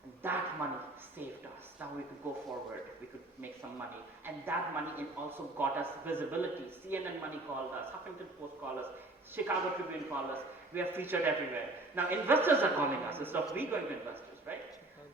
And that money saved us. Now we could go forward, we could make some money. And that money also got us visibility. CNN Money called us, Huffington Post called us, Chicago Tribune called us. We are featured everywhere. Now investors are calling us instead of we going to investors, right?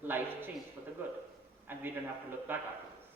Life changed for the good. And we didn't have to look back after this.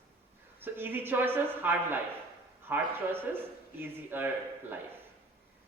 So easy choices, hard life. Hard choices, easier life,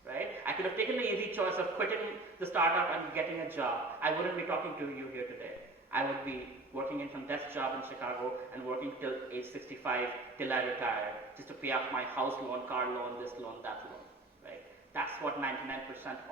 right? I could have taken the easy choice of quitting the startup and getting a job. I wouldn't be talking to you here today. I would be working in some desk job in Chicago and working till age 65 till I retire, just to pay off my house loan, car loan, this loan, that loan, right? That's what 99%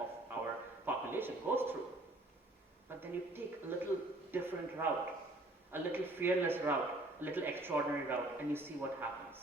of our population goes through. but then you take a little different route, a little fearless route, a little extraordinary route, and you see what happens,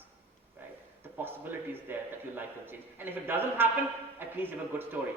right? The possibilities there that your life will change. And if it doesn't happen, at least you have a good story,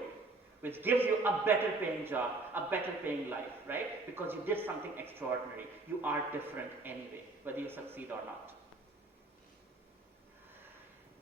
which gives you a better paying job, a better paying life, right? Because you did something extraordinary. You are different anyway, whether you succeed or not.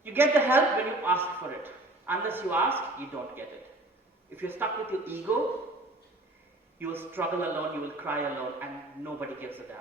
You get the help when you ask for it. Unless you ask, you don't get it. If you're stuck with your ego, you will struggle alone, you will cry alone, and nobody gives a damn.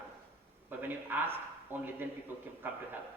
But when you ask, only then people can come to help.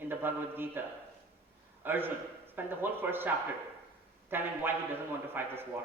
In the Bhagavad Gita, Arjuna spent the whole first chapter telling why he doesn't want to fight this war.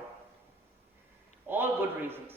All good reasons.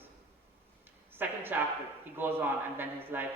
Second chapter, he goes on and then he's like,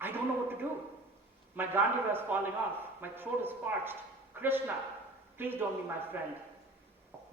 I don't know what to do. My Gandhira is falling off. My throat is parched. Krishna, please don't be my friend.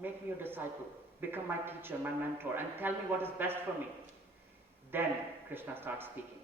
Make me your disciple. Become my teacher, my mentor, and tell me what is best for me. Then Krishna starts speaking.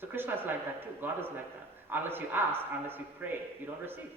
So Krishna is like that too. God is like that. Unless you ask, unless you pray, you don't receive.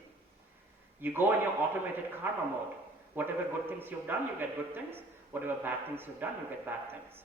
You go in your automated karma mode. Whatever good things you've done, you get good things. Whatever bad things you've done, you get bad things.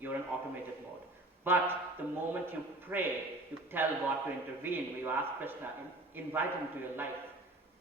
You're in automated mode. But the moment you pray, you tell God to intervene, you ask Krishna, invite him to your life,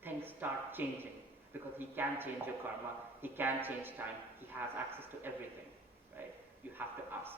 things start changing. Because he can change your karma, he can change time, he has access to everything, right? You have to ask.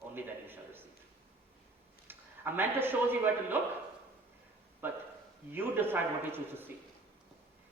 Only then you shall receive. A mentor shows you where to look, but you decide what you choose to see.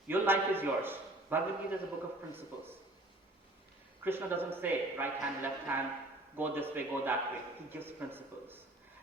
Your life is yours. Bhagavad Gita is a book of principles. Krishna doesn't say right hand, left hand, go this way, go that way. He gives principles.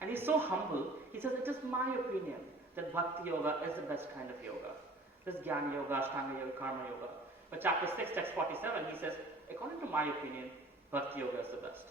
And he's so humble, he says, it is my opinion that Bhakti Yoga is the best kind of yoga. This Jnana Yoga, Ashtanga Yoga, Karma Yoga. But chapter 6, text 47, he says, according to my opinion, Bhakti Yoga is the best.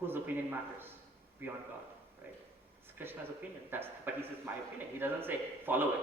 Whose opinion matters? Beyond God, right? It's Krishna's opinion. But he says, my opinion. He doesn't say, follow it.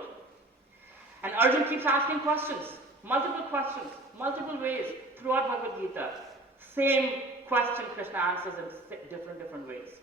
And Arjuna keeps asking questions, multiple ways throughout Bhagavad Gita. Same question Krishna answers in different ways.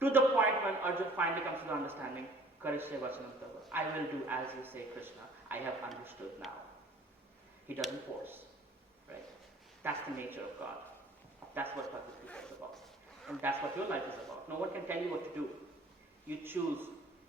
To the point when Arjuna finally comes to the understanding, 𝗗𝗁𝗁𝗲𝗏. I will do as you say, Krishna. I have understood now. He doesn't force, right? That's the nature of God. That's what Bhagavad Gita is about. And that's what your life is about. No one can tell you what to do. You choose,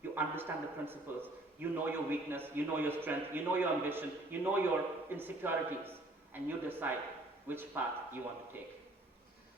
you understand the principles, you know your weakness, you know your strength, you know your ambition, you know your insecurities, and you decide which path you want to take.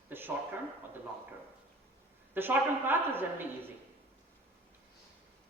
The short term or the long term. The short term path is generally easy.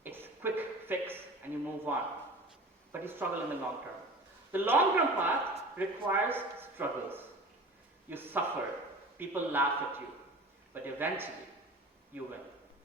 It's quick fix and you move on. But you struggle in the long term. The long term path requires struggles. You suffer, people laugh at you, but eventually you win.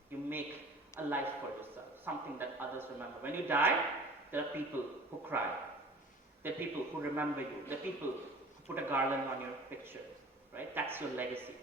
You make a life for yourself, something that others remember. When you die, there are people who cry. There are people who remember you. There are people who put a garland on your picture, right? That's your legacy.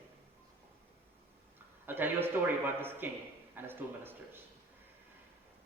I'll tell you a story about this king and his two ministers.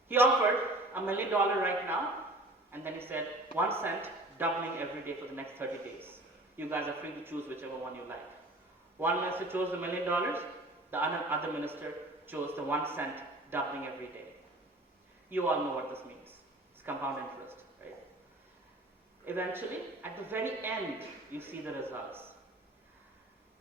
He offered $1 million right now, and then he said 1 cent, doubling every day for the next 30 days. You guys are free to choose whichever one you like. One minister chose the $1 million, the other minister chose the 1 cent, doubling every day. You all know what this means. It's compound interest, right? Eventually, at the very end, you see the results.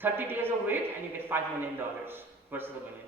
30 days of wait and you get $5 million versus $1 million.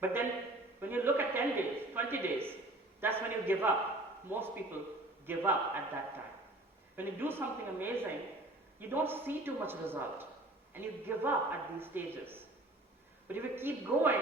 But then, when you look at 10 days, 20 days, that's when you give up. Most people give up at that time. When you do something amazing, you don't see too much result, and you give up at these stages. But if you keep going,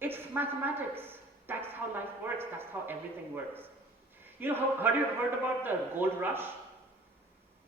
it's mathematics. That's how life works. That's how everything works. You know, have you heard about the gold rush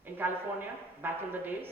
in California back in the days?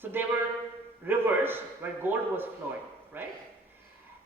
So there were rivers where gold was flowing, right?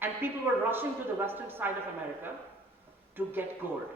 And people were rushing to the western side of America to get gold.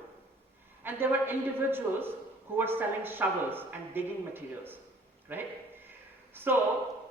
And there were individuals who were selling shovels and digging materials, right? So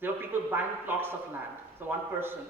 there were people buying plots of land. So one person,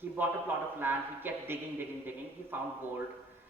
he bought a plot of land, he kept digging. He found gold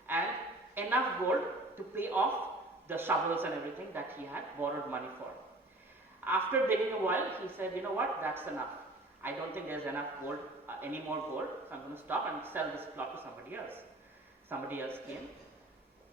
and enough gold to pay off the shovels and everything that he had borrowed money for. After digging a while, he said, you know what, that's enough. I don't think there's enough gold, any more gold, so I'm going to stop and sell this plot to somebody else. Somebody else came,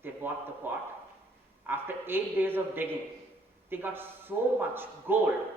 they bought the pot. After 8 days of digging, they got so much gold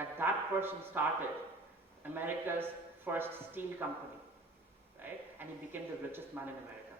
that that person started America's first steel company, right? And he became the richest man in America.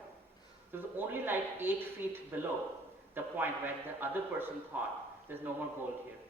So it was only like 8 feet below the point where the other person thought there's no more gold here.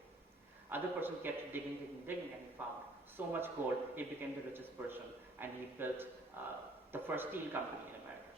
Other person kept digging, and he found so much gold, he became the richest person, and he built the first steel company in America.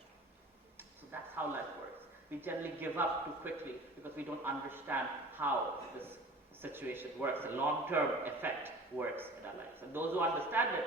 So that's how life works. We generally give up too quickly because we don't understand how this situation works, the long-term effect works in our lives. And those who understand it,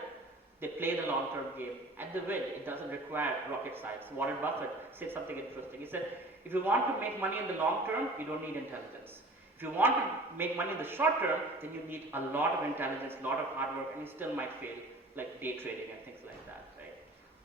they play the long-term game and they win. It doesn't require rocket science. Warren Buffett said something interesting. He said, if you want to make money in the long term, you don't need intelligence. If you want to make money in the short term, then you need a lot of intelligence, a lot of hard work, and you still might fail, like day trading and things like that, right?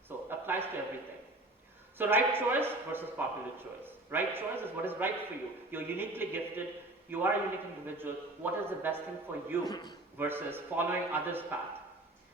So applies to everything. So right choice versus popular choice. Right choice is what is right for you. You're uniquely gifted. You are a unique individual. What is the best thing for you versus following others' path?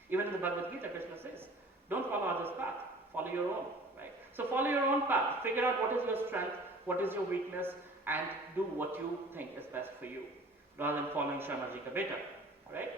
Even in the Bhagavad Gita, Krishna says, don't follow others' path. Follow your own, right? So follow your own path. Figure out what is your strength, what is your weakness, and do what you think is best for you, rather than following 𝗗𝗵𝗂𝗲, right?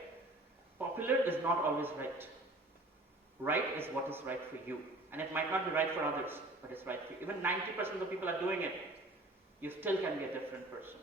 Popular is not always right. Right is what is right for you. And it might not be right for others, but it's right for you. Even 90% of the people are doing it. You still can be a different person,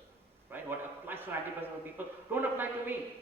right? What applies to 90% of the people don't apply to me.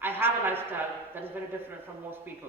I have a lifestyle that is very different from most people.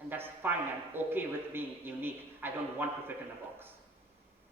And that's fine. I'm okay with being unique. I don't want to fit in a box,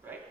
right?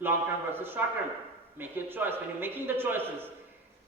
Long-term versus short-term. Make your choice. When you're making the choices,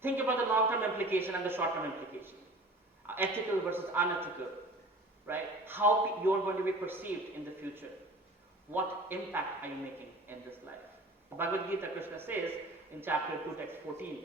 think about the long-term implication and the short-term implication. Ethical versus unethical, right? How you're going to be perceived in the future. What impact are you making in this life? Bhagavad Gita, Krishna says in chapter 2, text 14,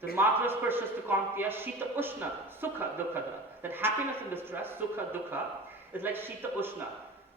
the matra sparshas to kantiya 𝗓𝗲 ushna sukha dukkha. That happiness and distress, sukha dukkha, is like 𝗓𝗲 ushna,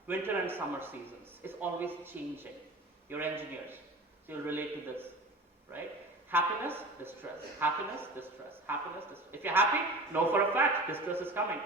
winter and summer seasons. It's always changing. You're engineers, so you'll relate to this, right? Happiness, distress, happiness, distress, happiness, distress. If you're happy, know for a fact distress is coming.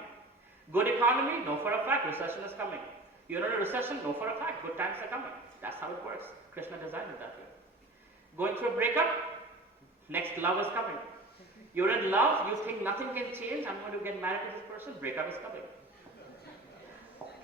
Good economy, know for a fact recession is coming. You're in a recession, know for a fact good times are coming. That's how it works. Krishna designed it that way. Going through a breakup, next love is coming. You're in love, you think nothing can change, I'm going to get married to this person, breakup is coming.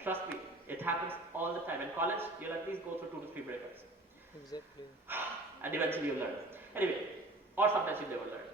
Trust me, it happens all the time. In college, you'll at least go through 2 to 3 breakups. Exactly. And eventually you learn. Anyway, or sometimes you never learn.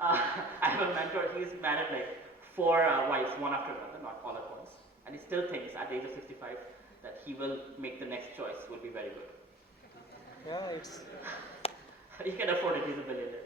I have a mentor, he's married like 4 wives, one after another, not all at once. And he still thinks at the age of 65 that he will make the next choice, will be very good. Yeah, it's He can afford it, he's a billionaire.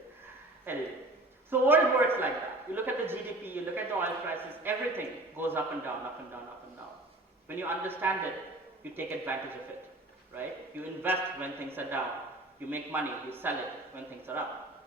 Anyway, so world works like that. You look at the GDP, you look at the oil prices, everything goes up and down, up and down, up and down. When you understand it, you take advantage of it, right? You invest when things are down. You make money, you sell it when things are up.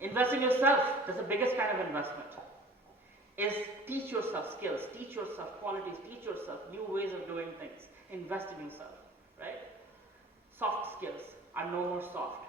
Invest in yourself, that's the biggest kind of investment. Is teach yourself skills, teach yourself qualities, teach yourself new ways of doing things. Invest in yourself, right? Soft skills are no more soft.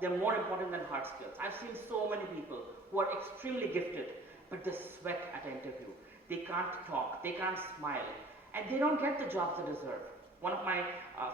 They're more important than hard skills. I've seen so many people who are extremely gifted, but they sweat at an interview. They can't talk, they can't smile, and they don't get the jobs they deserve. One of my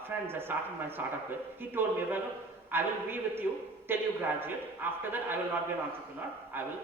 friends I started my startup with, he told me, well, I will be with you till you graduate. After that, I will not be an entrepreneur. I will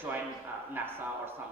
join NASA or some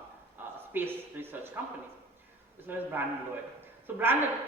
space research company. His name is Brandon Lloyd. So Brandon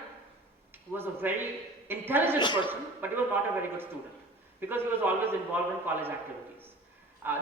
was a very intelligent person, but he was not a very good student because he was always involved in college activities.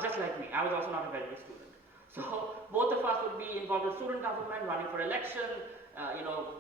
Just like me, I was also not a very good student. So both of us would be involved in student government, running for election,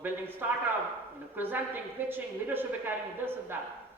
building startup, presenting, pitching, leadership academy, this and that.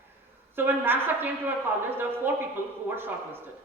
So when NASA came to our college, there were 4 people who were shortlisted.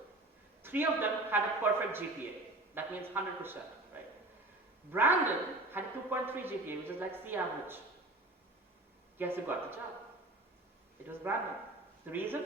3 of them had a perfect GPA. That means 100%, right? Brandon had a 2.3 GPA, which is like C average. Guess who got the job? It was Brandon. The reason?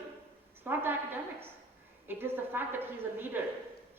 It's not the academics. It is the fact that he's a leader.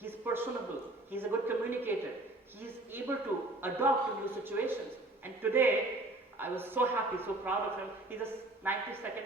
He's personable. He's a good communicator. He's able to adapt to new situations. And today, I was so happy, so proud of him. He's a 92nd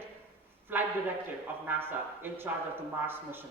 flight director of NASA in charge of the Mars mission.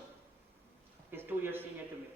He's 2 years senior to me.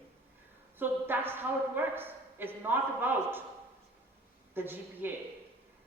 So that's how it works. It's not about the GPA.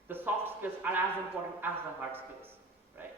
The soft skills are as important as the hard skills, right?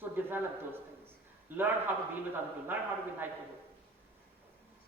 So develop those things. Learn how to deal with other people. Learn how to be likable.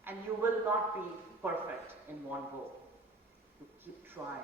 And you will not be perfect in one go. You keep trying.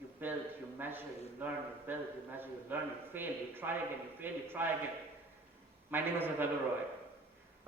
You build, you measure, you learn, you build, you measure, you learn, you fail, you try again, you fail, you try again. My name is Avelo Roy.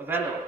Avelo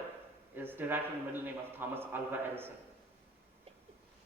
is derived from the middle name of Thomas Alva Edison.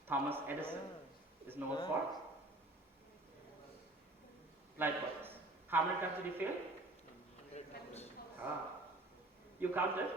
Thomas Edison is known for light bulbs. How many times did he fail? You counted?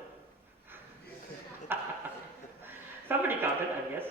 Somebody counted, I guess.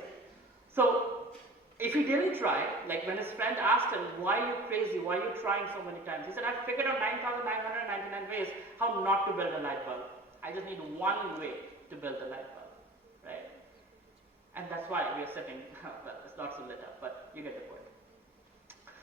So, if he didn't try, like when his friend asked him, why are you crazy? Why are you trying so many times? He said, I've figured out 9,999 ways how not to build a light bulb. I just need one way to build a light bulb, right? And that's why we are sitting, well, it's not so lit up, but you get the point.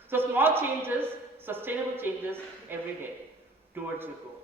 So small changes, sustainable changes every day towards your goal.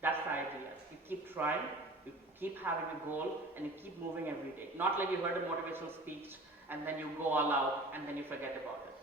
That's the idea. You keep trying, you keep having a goal, and you keep moving every day. Not like you heard a motivational speech, and then you go all out, and then you forget about it.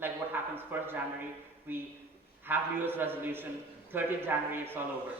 Like what happens 1st January, we have New Year's resolution, 30th January, it's all over,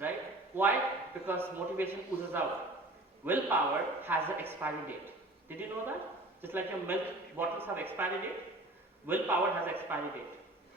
right? Why? Because motivation oozes out. Willpower has an expiry date. Did you know that? Just like your milk bottles have expiry date, willpower has expiry date.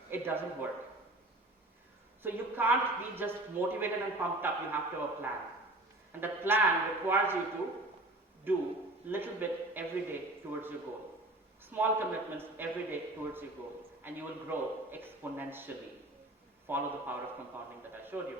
It doesn't work. So you can't be just motivated and pumped up, you have to have a plan. And that plan requires you to do little bit every day towards your goal. Small commitments every day towards your goal. And you will grow exponentially. Follow the power of compounding that I showed you.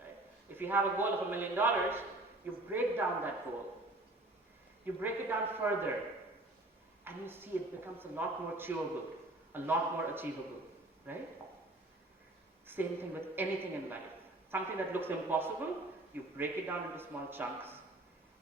Right? If you have a goal of $1 million, you break down that goal. You break it down further. And you see it becomes a lot more chewable, a lot more achievable. Right? Same thing with anything in life. Something that looks impossible, you break it down into small chunks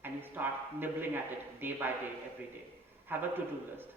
and you start nibbling at it day by day, every day. Have a to-do list.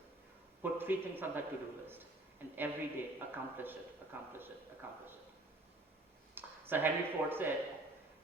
Put 3 things on that to-do list and every day accomplish it, accomplish it, accomplish it. So Henry Ford said,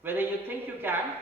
whether you think you can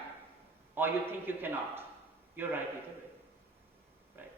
or you think you cannot, you're rightly doing. Right?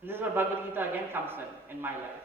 And this is where Bhagavad Gita again comes in my life.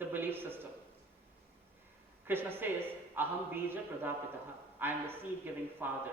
The belief system. Krishna says, Aham bija pradapitaha. I am the seed-giving father.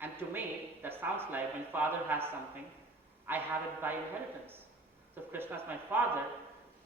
And to me, that sounds like when father has something, I have it by inheritance. So if Krishna is my father,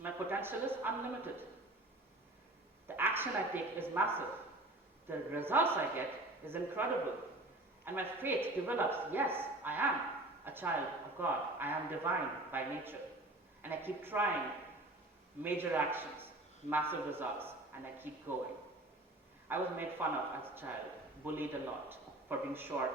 my potential is unlimited. The action I take is massive. The results I get is incredible. And my faith develops, yes, I am a child of God. I am divine by nature. And I keep trying major actions, massive results, and I keep going. I was made fun of as a child, bullied a lot for being short,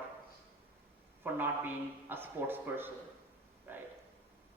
for not being a sports person, right?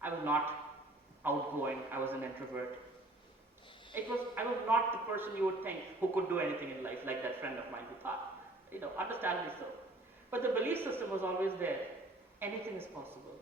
I was not outgoing, I was an introvert. I was not the person you would think who could do anything in life, like that friend of mine who thought, understandably so. But the belief system was always there. Anything is possible.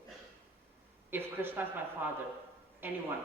If Krishna is my father, anyone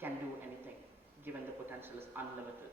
can do anything, given the potential is unlimited.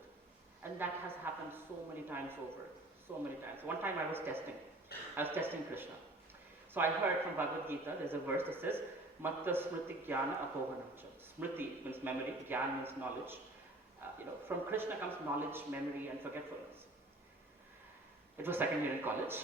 And that has happened so many times over, so many times. One time I was testing Krishna. So I heard from Bhagavad Gita, there's a verse that says, Matta smriti jnana apohanamcha. Smriti means memory, jnana means knowledge. From Krishna comes knowledge, memory, and forgetfulness. It was second year in college.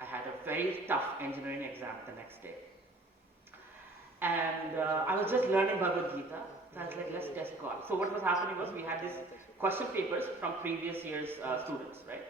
I had a very tough engineering exam the next day. And I was just learning Bhagavad Gita. So I was like, let's test God. So what was happening was we had these question papers from previous year's students, right?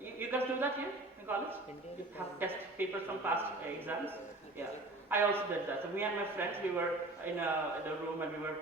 You guys do that here in college? You have test papers from past exams? Yeah. I also did that. So me and my friends, we were in a room and we were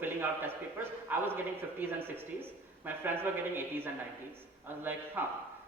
filling out test papers. I was getting 50s and 60s. My friends were getting 80s and 90s. I was like,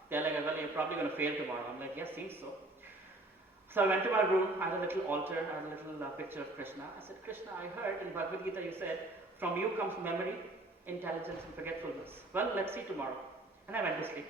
They're like, well, you're probably going to fail tomorrow. I'm like, yeah, seems so. So I went to my room, I had a little altar, I had a little picture of Krishna. I said, Krishna, I heard in Bhagavad Gita you said, from you comes memory, intelligence, and forgetfulness. Well, let's see tomorrow. And I went to sleep.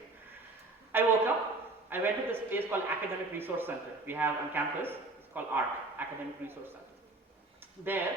I woke up, I went to this place called Academic Resource Center. We have on campus, it's called ARC, Academic Resource Center. There,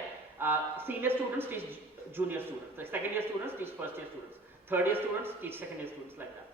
senior students teach junior students. Like second year students teach first year students. Third year students teach second year students, like that.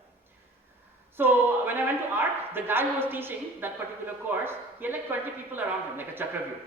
So when I went to ARC, the guy who was teaching that particular course, he had like 20 people around him, like a chakravyuh.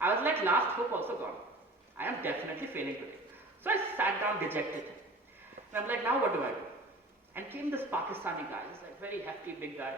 I was like, last hope also gone. I am definitely failing today. So I sat down dejected. And I'm like, now what do I do? And came this Pakistani guy, he's like very hefty, big guy.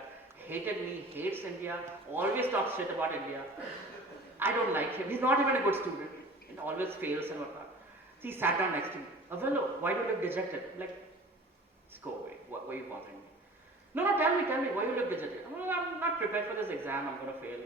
hated me, hates India, always talks shit about India. I don't like him. He's not even a good student. He always fails and whatnot. So he sat down next to me. Avelo, why do you look dejected? I'm like, just go away. Why are you bothering me? No, tell me, why you look dejected? I'm not prepared for this exam. I'm going to fail.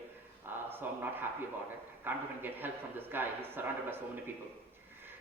So I'm not happy about it. I can't even get help from this guy. He's surrounded by so many people.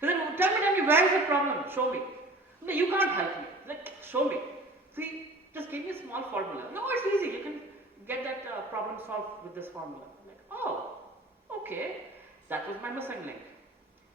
He said, tell me, where is the problem? Show me. No, you can't help me. Like, show me. See, just give me a small formula. No, it's easy. You can get that problem solved with this formula. I'm like, oh, okay. That was my missing link.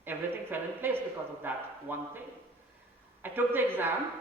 Everything fell in place because of that one thing. I took the exam.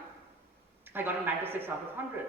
I got a 96 out of 100.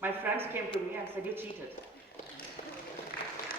My friends came to me and said, you cheated.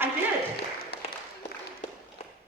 I did.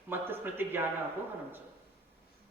𝗗𝗃𝗗𝗃𝗗𝗃.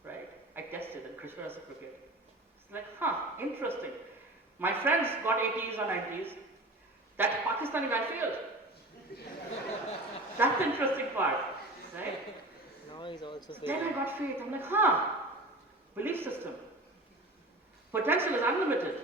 Right? I tested and Krishna reciprocated. It's like, interesting. My friends got 80s or 90s. That Pakistani guy failed. That's the interesting part. Right? Now he's also Then I failing. got faith. I'm like, belief system. Potential is unlimited.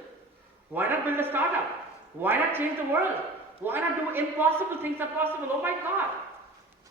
Why not build a startup? Why not change the world? Why not do impossible things that are possible? Oh my God.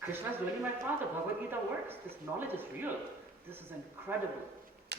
Krishna is really my father. Bhagavad Gita works. This knowledge is real. This is incredible.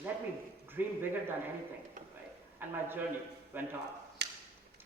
Let me dream bigger than anything. Right? And my journey went on.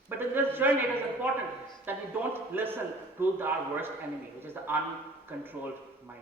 But in this journey, it is important that we don't listen to our worst enemy, which is the uncontrolled mind.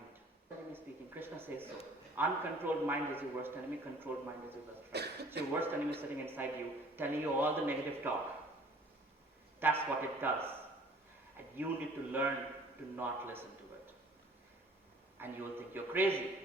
Enemy speaking, Krishna says so. Uncontrolled mind is your worst enemy, controlled mind is your best friend. So your worst enemy is sitting inside you, telling you all the negative talk. That's what it does. And you need to learn to not listen to it. And you will think you're crazy.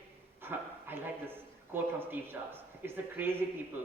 I like this quote from 𝗗𝗃𝗃𝗃. It's the crazy people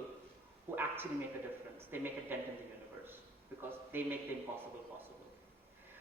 who actually make a difference. They make a dent in the universe because they make the impossible possible.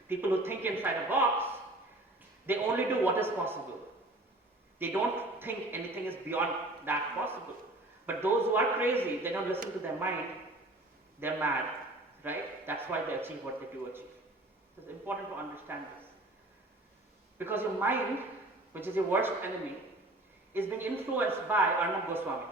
People who think inside a box, they only do what is possible. They don't think anything is beyond that possible. But those who are crazy, they don't listen to their mind, they're mad, right? That's why they achieve what they do achieve. So it's important to understand this. Because your mind, which is your worst enemy, is being influenced by Arnab Goswami.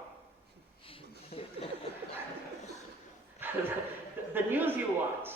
the news you watch,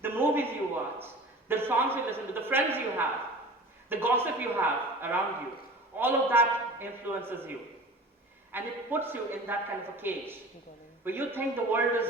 the movies you watch, the songs you listen to, the friends you have, the gossip you have around you, all of that influences you. And it puts you in that kind of a cage where you think the world is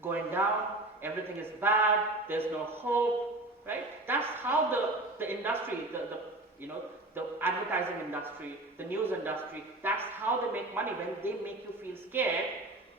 going down, everything is bad, there's no hope, right? That's how the industry, the advertising industry, the news industry, that's how they make money. When they make you feel scared,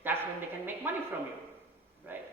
that's when they can make money from you, right?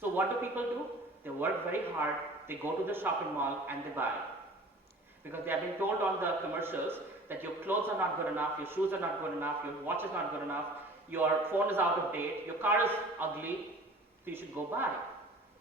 So what do people do? They work very hard, they go to the shopping mall and they buy. Because they have been told on the commercials that your clothes are not good enough, your shoes are not good enough, your watch is not good enough, your phone is out of date, your car is ugly, so you should go buy.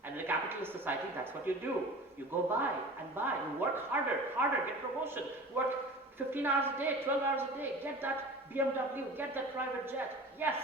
And in a capitalist society, that's what you do. You go buy and buy. You work harder, get promotion, work 15 hours a day, 12 hours a day, get that BMW, get that private jet. Yes,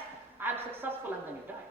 I'm successful, and then you die.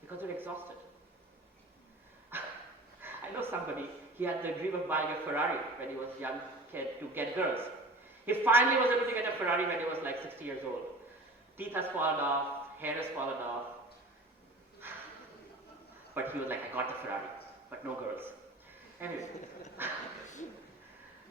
Because you're exhausted. I know somebody, he had the dream of buying a Ferrari when he was a young kid to get girls. He finally was able to get a Ferrari when he was like 60 years old. Teeth has fallen off, hair has fallen off. But he was like, I got the Ferrari, but no girls. Anyway.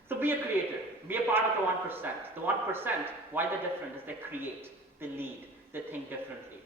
So be a creator. Be a part of the 1%. The 1%, why they're different is they create, they lead, they think differently.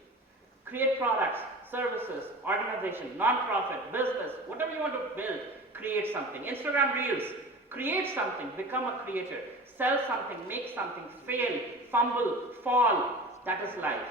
Create products, services, organization, non-profit, business, whatever you want to build, create something. Instagram Reels, create something, become a creator. Sell something, make something, fail, fumble, fall. That is life.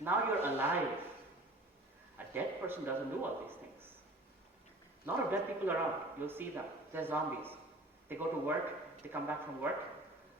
Now you're alive. A dead person doesn't do all these things. A lot of dead people around, you'll see them. They're zombies. They go to work, they come back from work.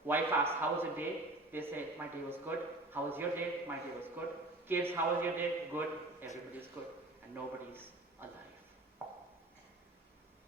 Wife asks, how was your day? They say, my day was good. How was your day? My day was good. Kids, how was your day? Good. Everybody's good. And nobody's alive.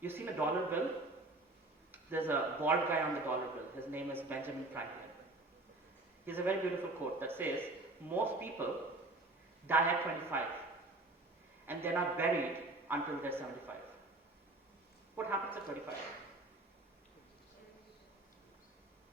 You've seen a dollar bill? There's a bald guy on the dollar bill. His name is Benjamin Franklin. He has a very beautiful quote that says, most people die at 25 and they're not buried until they're 75. What happens at 25?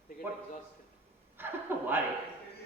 They get What? exhausted Why?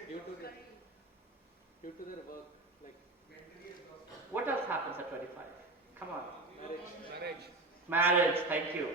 due to their work. Like What else happens at 25? Come on. Marriage. Marriage, thank you.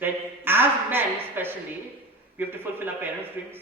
That as men especially, we have to fulfill our parents' dreams,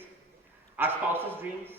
our spouses' dreams,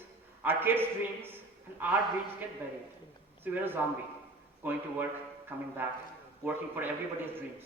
our kids' dreams, and our dreams get buried. So we're a zombie, going to work, coming back, working for everybody's dreams.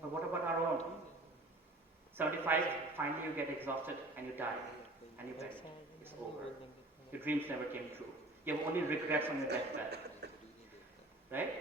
But what about our own? 75, finally you get exhausted and you die, and you bend. It's over. Your dreams never came true. You have only regrets on your deathbed. Right?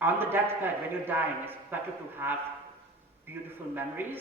On the deathbed, when you're dying, it's better to have beautiful memories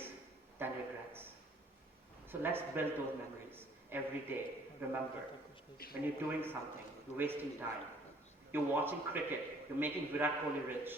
than regrets. So let's build those memories every day. Remember, when you're doing something, you're wasting time. You're watching cricket, you're making Virat Kohli rich.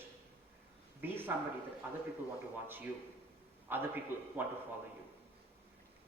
Be somebody that other people want to watch you. Other people want to follow you.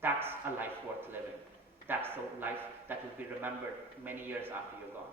That's a life worth living. That's a life that will be remembered many years after you're gone.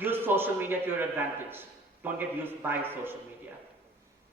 Use social media to your advantage. Don't get used by social media,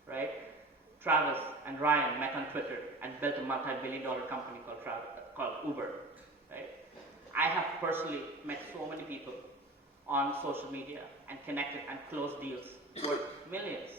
right? Travis and Ryan met on Twitter and built a multi-billion-dollar company called Uber, right? I have personally met so many people on social media and connected and closed deals worth millions.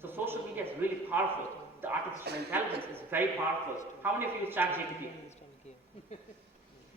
So social media is really powerful. The artificial intelligence is very powerful. How many of you use ChatGPT?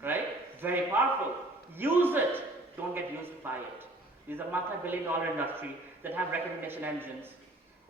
Right? Very powerful. Use it. Don't get used by it. These are multi-billion-dollar industry that have recommendation engines,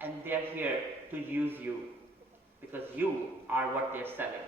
and they're here to use you because you are what they're selling.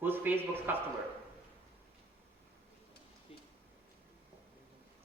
Who's Facebook's customer?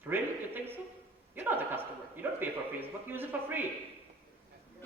Really? You think so? You're not the customer. You don't pay for Facebook. Use it for free.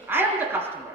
I am the customer.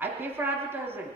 I pay for advertising.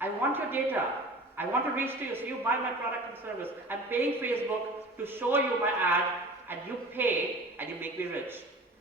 I want your data. I want to reach to you, so you buy my product and service. I'm paying Facebook to show you my ad, and you pay, and you make me rich.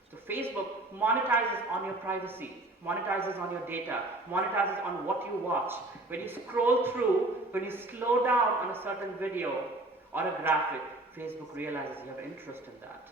So Facebook monetizes on your privacy, monetizes on your data, monetizes on what you watch. When you scroll through, when you slow down on a certain video or a graphic, Facebook realizes you have interest in that.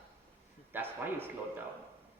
That's why you slowed down.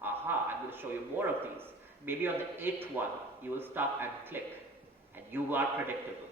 Aha, I'm going to show you more of these. Maybe on the 8th one, you will stop and click, and you are predictable.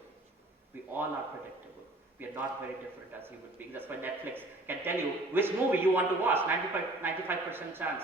We all are predictable. We are not very different as human beings. That's why Netflix can tell you which movie you want to watch, 95% chance.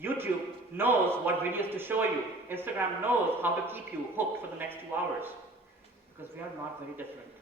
YouTube knows what videos to show you. Instagram knows how to keep you hooked for the next 2 hours. Because we are not very different.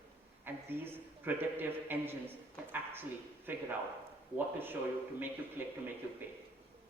And these predictive engines can actually figure out what to show you, to make you click, to make you pay.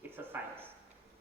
It's a science.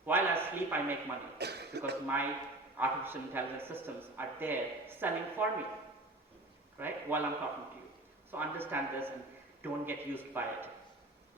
While I sleep, I make money because my artificial intelligence systems are there selling for me, right? While I'm talking to you. So understand this and don't get used by it.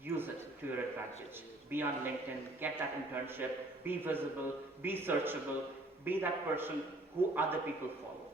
Use it to your advantage. Be on LinkedIn, get that internship, be visible, be searchable, be that person who other people follow.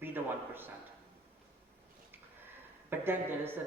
Be the 1%. But then there is a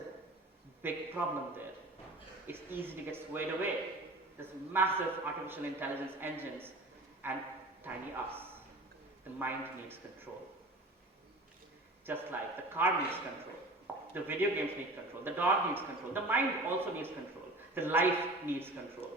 big problem there. It's easy to get swayed away. There's massive artificial intelligence engines and tiny us. The mind needs control. Just like the car needs control, the video games need control, the dog needs control, the mind also needs control, the life needs control.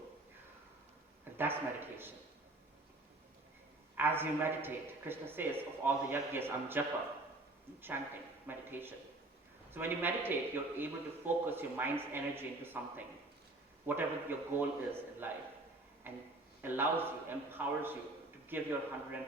And that's meditation. As you meditate, Krishna says of all the yajnas, japa, chanting, meditation. So when you meditate, you're able to focus your mind's energy into something, whatever your goal is in life, and allows you, empowers you to give your 120%,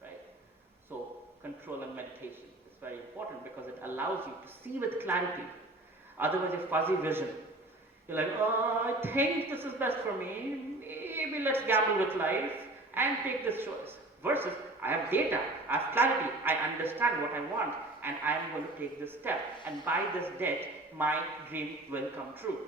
right? So control and meditation is very important because it allows you to see with clarity. Otherwise, a fuzzy vision. You're like, oh, I think this is best for me. Maybe let's gamble with life and take this choice. Versus, I have data, I have clarity, I understand what I want, and I am going to take this step. And by this date, my dream will come true.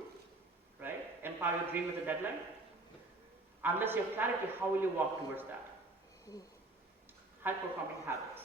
Right? Empower your dream with a deadline. Unless you have clarity, how will you walk towards that? High-performing habits.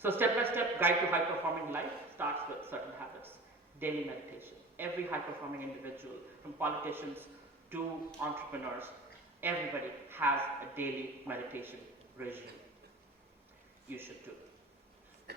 So step-by-step guide to high-performing life starts with certain habits. Daily meditation. Every high-performing individual, from politicians to entrepreneurs, everybody has a daily meditation regime. You should too.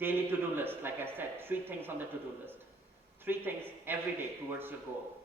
Daily to-do list. Like I said, 3 things on the to-do list. 3 things every day towards your goal.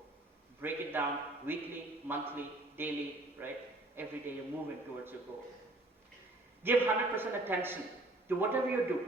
Break it down weekly, monthly, daily, right? Every day you're moving towards your goal. Give 100% attention Do whatever you do,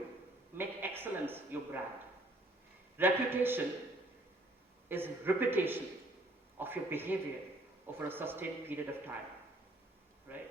make excellence your brand. Reputation is repetition of your behavior over a sustained period of time, right?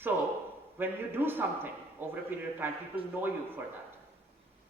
So, when you do something over a period of time, people know you for that.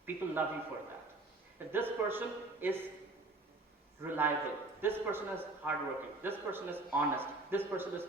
People love you for that. That this person is reliable, this person is hardworking, this person is honest, this person is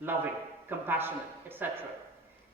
loving, compassionate, etc.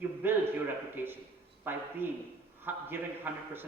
You build your reputation by giving 100%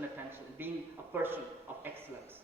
attention, being a person of excellence.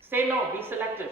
Say no, be selective.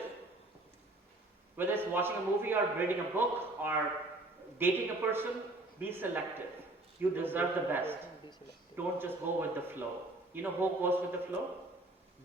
Whether it's watching a movie or reading a book or dating a person, be selective. You deserve the best. Don't just go with the flow. You know who goes with the flow?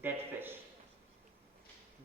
Dead fish.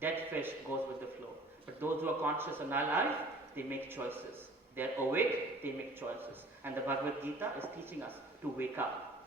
Dead fish goes with the flow. But those who are conscious and alive, they make choices. They're awake, they make choices. And the Bhagavad Gita is teaching us to wake up.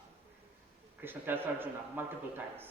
Krishna tells Arjuna multiple times,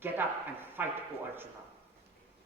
get up and fight, O Arjuna.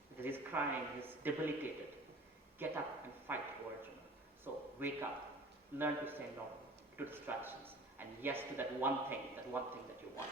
Because he's crying, he's debilitated. Get up and fight, O Arjuna. So wake up, learn to say no to distractions, and yes to that one thing that you want.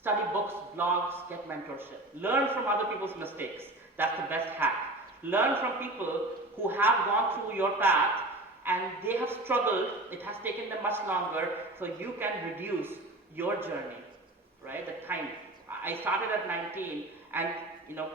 Study books, blogs, get mentorship. Learn from other people's mistakes. That's the best hack. Learn from people who have gone through your path and they have struggled. It has taken them much longer, so you can reduce your journey, right? The time. I started at 19 and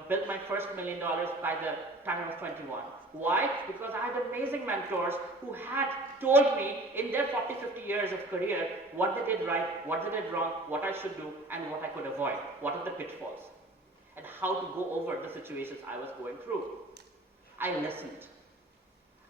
built my first $1 million by the time I was 21. Why? Because I had amazing mentors who had told me in their 40, 50 years of career what they did right, what they did wrong, what I should do, and what I could avoid, what are the pitfalls, and how to go over the situations I was going through. I listened,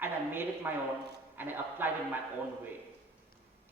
and I made it my own, and I applied it in my own way,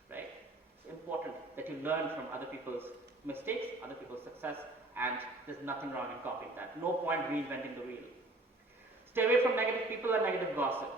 right? It's important that you learn from other people's mistakes, other people's success, and there's nothing wrong in copying that. No point reinventing the wheel. Stay away from negative people and negative gossip.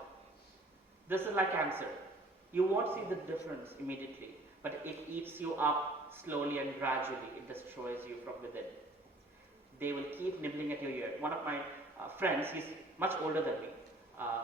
This is like cancer. You won't see the difference immediately, but it eats you up slowly and gradually. It destroys you from within. They will keep nibbling at your ear. One of my friends, he's much older than me,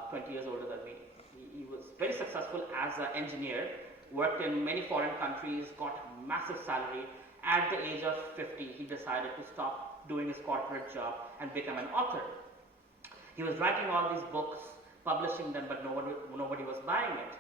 20 years older than me. He was very successful as an engineer, worked in many foreign countries, got a massive salary. At the age of 50, he decided to stop doing his corporate job and become an author. He was writing all these books, publishing them, but nobody was buying it.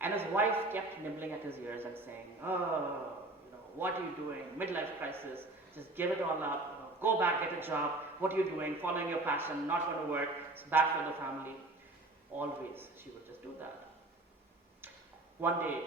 And his wife kept nibbling at his ears and saying, what are you doing? Midlife crisis, just give it all up, go back, get a job, what are you doing? Following your passion, not going to work, it's bad for the family. Always, she would just do that. One day,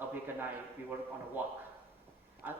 Abhik and we were on a walk.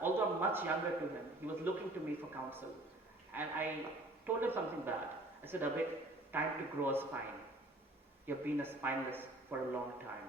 Although I'm much younger to him, he was looking to me for counsel. And I told him something bad. I said, Abhik, time to grow a spine. You've been a spineless for a long time.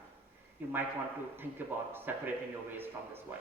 You might want to think about separating your ways from this wife.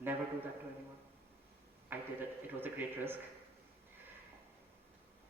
Never do that to anyone. I did it. It was a great risk.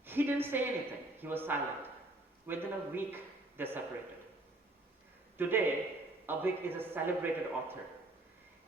He didn't say anything. He was silent. Within a week, they separated. Today, Abhik is a celebrated author.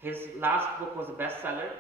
His last book was a bestseller,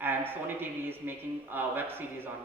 and Sony TV is making a web series on it.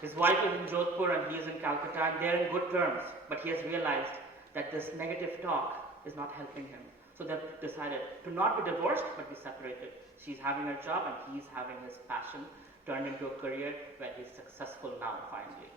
His wife is in Jodhpur and he is in Calcutta, and they're in good terms, but he has realized that this negative talk is not helping him. So they've decided to not be divorced, but be separated. She's having her job and he's having his passion turned into a career where he's successful now, finally.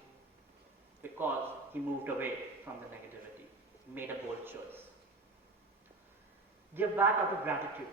Because he moved away from the negativity, made a bold choice. Give back out of gratitude.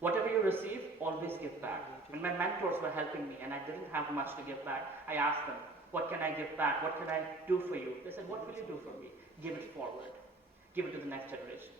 Whatever you receive, always give back. When my mentors were helping me and I didn't have much to give back, I asked them, what can I give back? What can I do for you? They said, what will you do for me? Give it forward. Give it to the next generation.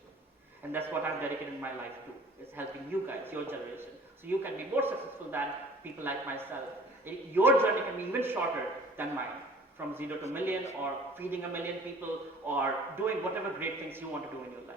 And that's what I've dedicated my life to, is helping you guys, your generation, so you can be more successful than people like myself. Your journey can be even shorter than mine, from 0 to million, or feeding 1 million people, or doing whatever great things you want to do in your life.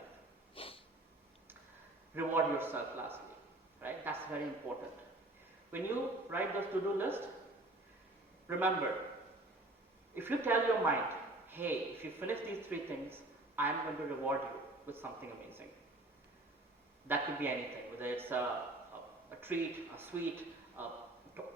Reward yourself, lastly, right? That's very important. When you write those to-do list, remember, if you tell your mind, hey, if you finish these 3 things, I'm going to reward you with something amazing. That could be anything, whether it's a treat, a sweet,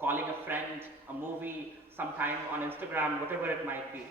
calling a friend, a movie, some time on Instagram, whatever it might be.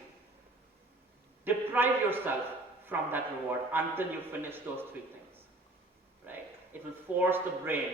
Deprive yourself from that reward until you finish those 3 things, right? It will force the brain,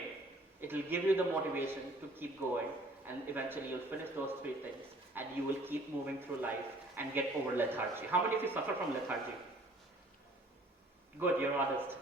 it will give you the motivation to keep going, and eventually you'll finish those 3 things, and you will keep moving through life and get over lethargy. How many of you suffer from lethargy? Good, you're honest,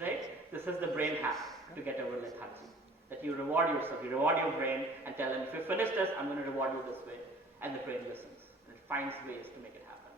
right? This is the brain hack to get over lethargy. That you reward yourself, you reward your brain and tell them, if you finish this, I'm going to reward you this way. And the brain listens and it finds ways to make it happen.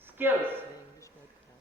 Skills,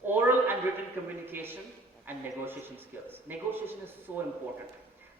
oral and written communication and negotiation skills. Negotiation is so important.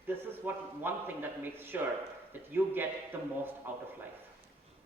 This is one thing that makes sure that you get the most out of life,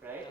right?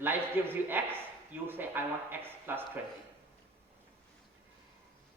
Life gives you X, you say, I want X plus 20.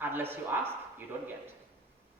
Unless you ask, you don't get.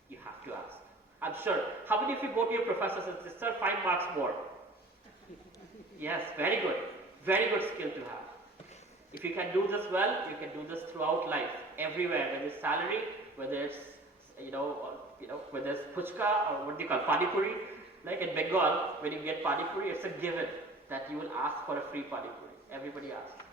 You have to ask. I'm sure. How many of you go to your professors and say, sir, 5 marks more? Yes, very good. Very good skill to have. If you can do this well, you can do this throughout life, everywhere, whether it's salary, whether it's, whether it's puchka or what do you call pani puri. Like in Bengal, when you get pani puri, it's a given that you will ask for a free pani puri. Everybody asks.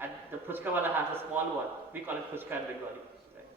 And the puchka wala has a small one. We call it puchka in Bengali. Right?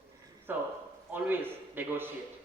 So, always negotiate.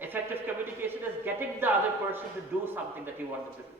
Effective communication is getting the other person to do something that you want them to do.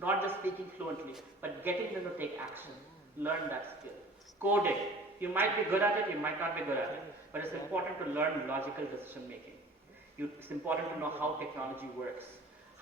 Not just speaking fluently, but getting them to take action. Learn that skill. Coding. You might be good at it, you might not be good at it, but it's important to learn logical decision making. It's important to know how technology works.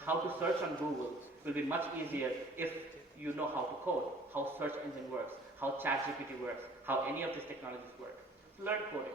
How to search on Google will be much easier if you know how to code, how search engine works, how ChatGPT works, how any of these technologies work. Learn coding.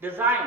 Design.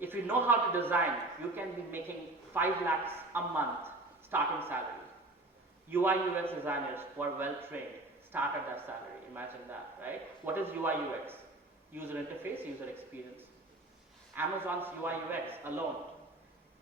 If you know how to design, you can be making 5 lakhs a month starting salary. UI UX designers who are well trained start at that salary. Imagine that, right? What is UI UX? User interface, user experience. Amazon's UI UX alone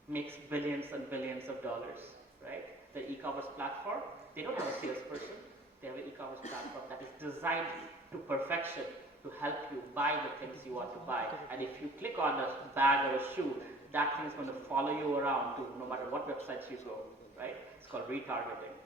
makes billions and billions of dollars, right? The e-commerce platform, they don't have a salesperson. They have an e-commerce platform that is designed to perfection to help you buy the things you want to buy. And if you click on a bag or a shoe, that thing is going to follow you around to no matter what websites you go, right? It's called retargeting.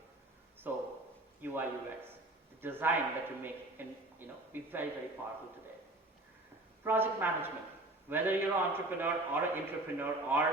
So UI UX, the design that you make can be very, very powerful today. Project management, whether you're an entrepreneur or an intrapreneur or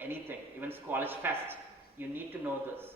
anything, even College Fest, you need to know this.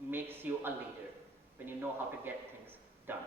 Makes you a leader when you know how to get things done.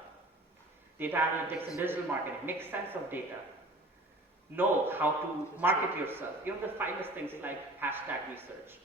Data analytics and digital marketing, make sense of data. Know how to market yourself. Even the finest things like hashtag research.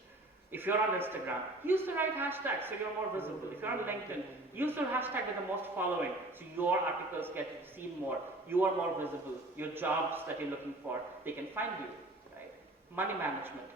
If you're on Instagram, use the right hashtag so you're more visible. If you're on LinkedIn, use the hashtag with the most following so your articles get seen more. You are more visible. Your jobs that you're looking for, they can find you. Right? Money management,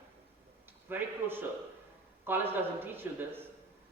very crucial. College doesn't teach you this,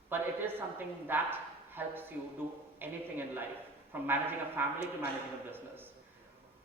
but it is something that helps you do anything in life, from managing a family to managing a business.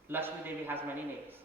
Lakshmi Devi has many names.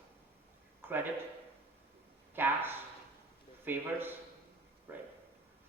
Credit, cash, favors, right?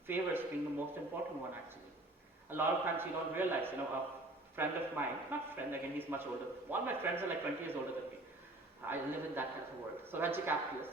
Favors being the most important one actually. A lot of times you don't realize, a friend of mine, not friend, again he's much older. All my friends are like 20 years older than me. I live in that type of world. So venture capitalist.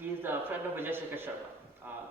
He's a friend of 𝗗𝗗𝗄𝗃,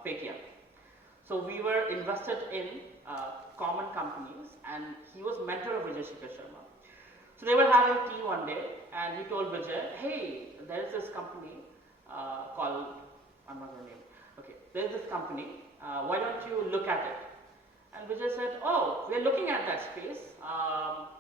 Paytm. So we were invested in common companies, and he was mentor of 𝗗𝗗𝗄𝗃. So they were having tea one day, and he told Vijay, hey, there is this company called, I'm not going to name it. Okay, there is this company, why don't you look at it? And Vijay said, oh, we're looking at that space,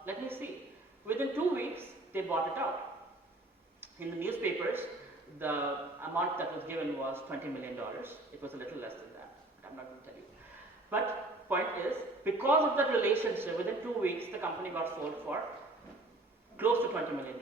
let me see. Within 2 weeks, they bought it out. In the newspapers, the amount that was given was $20 million. It was a little less than that, but I'm not going to tell you. But point is, because of that relationship, within 2 weeks, the company got sold for close to $20 million.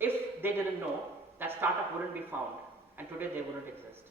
If they didn't know, that startup wouldn't be found, and today they wouldn't exist.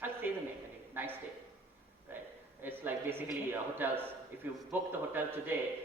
I'll say the name anyway, Nice Day. Right? It's like basically hotels. If you book the hotel today,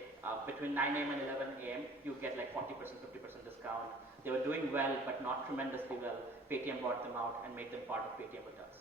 between 9 a.m. and 11 a.m., you get like 40%, 50% discount. They were doing well, but not tremendously well. Paytm bought them out and made them part of Paytm Hotels.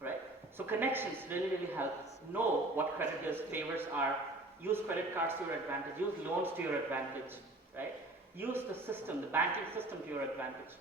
Right? So connections really, really help. Know what credit is, favors are. Use credit cards to your advantage. Use loans to your advantage. Right? Use the system, the banking system to your advantage.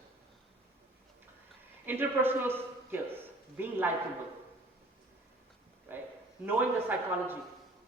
Interpersonal skills. Being likable. right? Knowing the psychology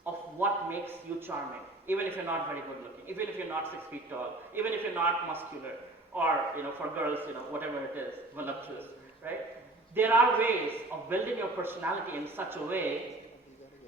of what makes you charming, even if you're not very good looking, even if you're not 6 feet tall, even if you're not muscular, or for girls, whatever it is, voluptuous, right? There are ways of building your personality in such a way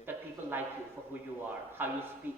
that people like you for who you are, how you speak,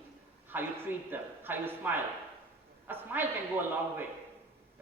how you treat them, how you smile. A smile can go a long way,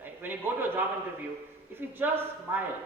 right? When you go to a job interview, if you just smile,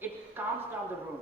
it calms down the room.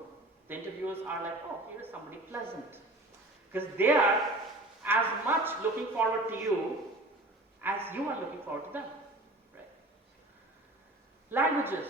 The interviewers are like, oh, here is somebody pleasant. Because they are as much looking forward to you as you are looking forward to them, right? Languages.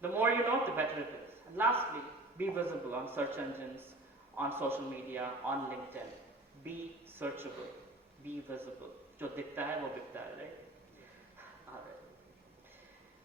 The more you know, the better it is. And lastly, be visible on search engines, on social media, on LinkedIn. Be searchable. Be visible. Jo dikhta hai, wo bikhta hai, right? All right.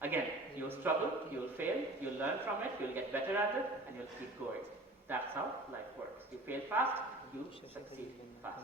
Again, you'll struggle, you'll fail, you'll learn from it, you'll get better at it, and you'll keep going. That's how life works. You fail fast, you succeed faster.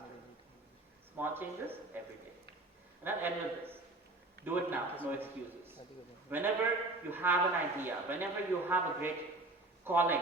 Small changes every day. And I'll end with this. Do it now, no excuses. Whenever you have an idea, whenever you have a great calling,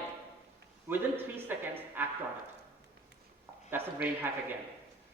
within 3 seconds, act on it. That's a brain hack again.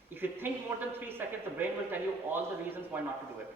If you think more than 3 seconds, the brain will tell you all the reasons why not to do it.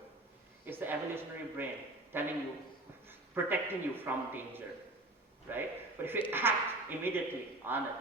It's the evolutionary brain telling you, protecting you from danger, right? But if you act immediately on it,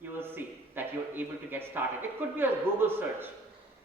you will see that you're able to get started. It could be a Google search.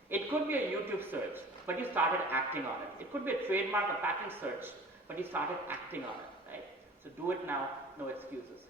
It could be a YouTube search, but you started acting on it. It could be a trademark or patent search, but you started acting on it, right? So do it now, no excuses.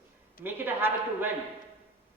Make it a habit to win.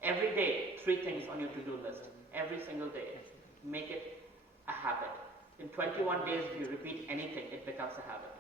Every day, 3 things on your to-do list. Every single day. Make it a habit. In 21 days, if you repeat anything, it becomes a habit,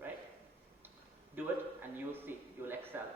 right? Do it and you will see, you will excel.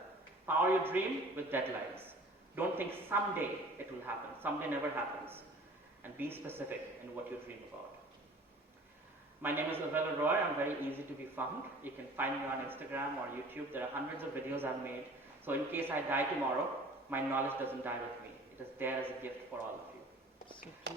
Power your dream with deadlines. Don't think someday it will happen. Someday never happens. And be specific in what you dream about. My name is Avelo Roy. I'm very easy to be found. You can find me on Instagram or YouTube. There are hundreds of videos I've made. So in case I die tomorrow, my knowledge doesn't die with me. It is there as a gift for all of you.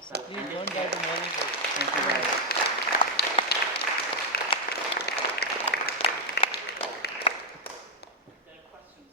So please don't die tomorrow. Thank you very much. There are questions.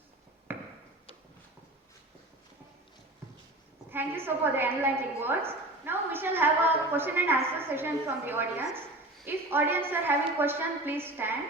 Thank you so for the enlightening words. Now we shall have a question and answer session from the audience. If audience are having question, please stand.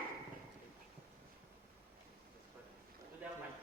Do they have mics?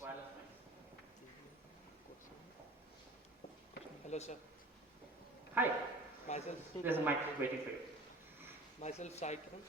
Wireless mics? Hello, sir. Hi. Myself, There's a mic waiting for you. myself, 𝗧𝗶𝗺𝗲.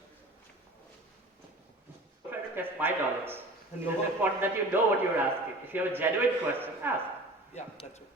Try to test my knowledge. It is important that you know what you're asking. If you have a genuine question, ask. Yeah, that's it.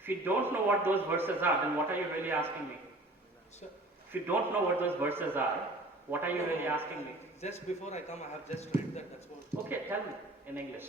If you don't know what those verses are, then what are you really asking me? Sir, If you don't know what those verses are, what are you really asking me? just before I come, I have just read that. That's what. Okay, tell me in English.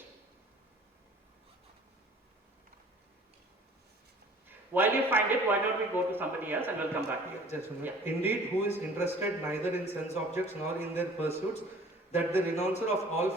While you find it, why don't we go to somebody else and we'll come back to you. Just one minute. Yeah. Indeed, who is interested neither in sense objects nor in their pursuits, that the renouncer of all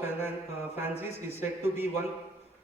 fancies is said to be one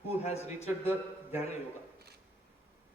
who has reached the Jnana Yoga.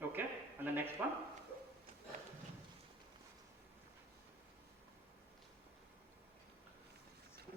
Okay, and the next one?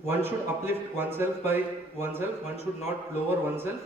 One should uplift oneself by oneself, one should not lower oneself,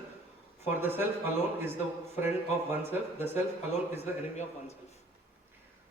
for the self alone is the friend of oneself, the self alone is the enemy of oneself.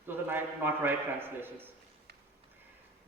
Those are not right translations.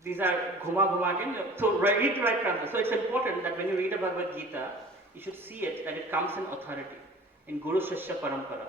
These are 𝗗𝗄𝗲 again. So read the right translation. So it's important that when you read a Bhagavad Gita, you should see it that it comes in authority, in 𝗗𝗄𝘁𝗲𝗺𝗺.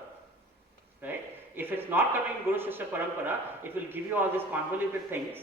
Right? If it's not coming in 𝗗𝗄𝘁𝗵𝗺, it will give you all these convoluted things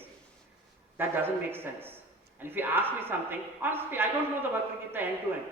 that doesn't make sense. And if you ask me something, honestly, I don't know the Bhagavad Gita end to end.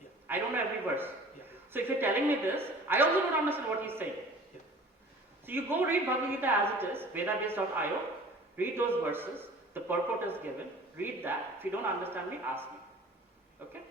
Yeah. I don't know every verse. Yeah. So if you're telling me this, I also don't understand what he's saying. Yeah. So you go read Bhagavad Gita as it is, vedabase.io, read those verses, the purport is given, read that. If you don't understand me, ask me. Okay?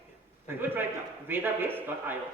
Thank Do you. it right now. vedabase.io.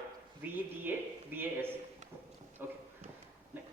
VEDABASE. Okay. Next.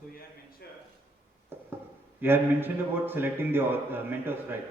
So you had mentioned about selecting the mentors, right?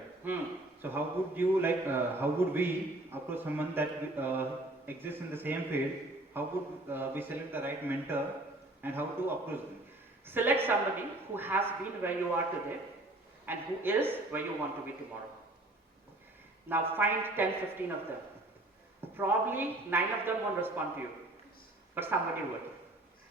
So how would you how would we approach someone that exists in the same field? How would we select the right mentor and how to approach them? Select somebody who has been where you are today and who is where you want to be tomorrow. Now find 10, 15 of them. Probably 9 of them won't respond to you, but somebody would.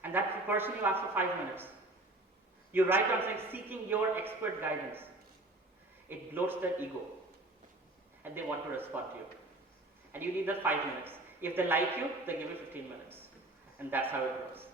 And that person you ask for 5 minutes. You write down saying, seeking your expert guidance. It bloats their ego, and they want to respond to you. And you need that 5 minutes. If they like you, they give you 15 minutes. And that's how it works.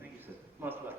Thank you, sir. Most welcome.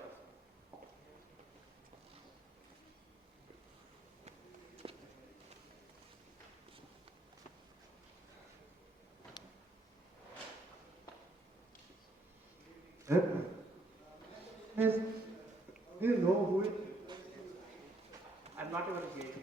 Yes. Do you know who it is? I'm not able to hear you.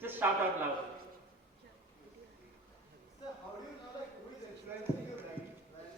Just shout out loud. Sir, how do you know like who is influencing you, right? When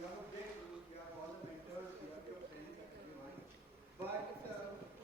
you have a big group, you have all the mentors, you have your friends and everyone. But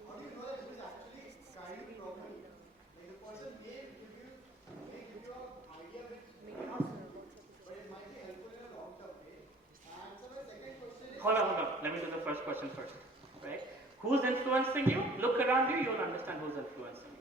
how do you know that who is actually guiding you properly? Like the person may give you an idea which may not suit you, but it might be helpful in a long-term way. And so my second question is. Hold on. Let me do the first question first. Right? Who's influencing you? Look around you, you'll understand who's influencing you.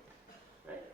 Right?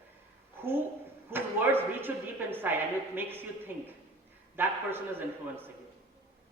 Whose words reach you deep inside and it makes you think. That person is influencing you.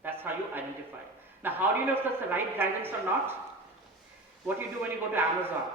That's how you identify. Now, how do you know if that's the right guidance or not? What you do when you go to Amazon?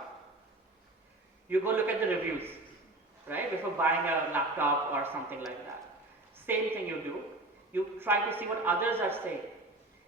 You go look at the reviews, right? Before buying a laptop or something like that. Same thing you do. You try to see what others are saying.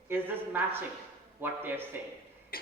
Is this matching what they're saying?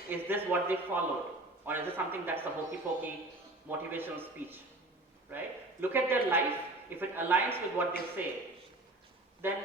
Is this what they followed? Or is it something that's a hokey pokey motivational speech? Right? Look at their life. If it aligns with what they say, then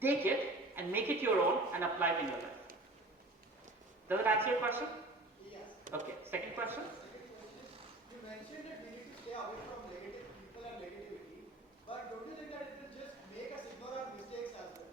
take it and make it your own and apply it in your life. Does that answer your question? Yes. Okay. Second question? You mentioned that we need to stay away from negative people and negativity, but don't you think that it will just make us ignore our mistakes as well?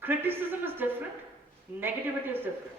Criticism is different. Negativity is different.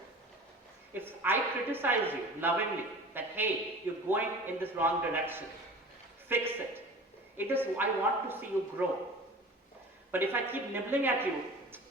If I criticize you lovingly, that hey, you're going in this wrong direction, fix it. It is, I want to see you grow. But if I keep nibbling at you,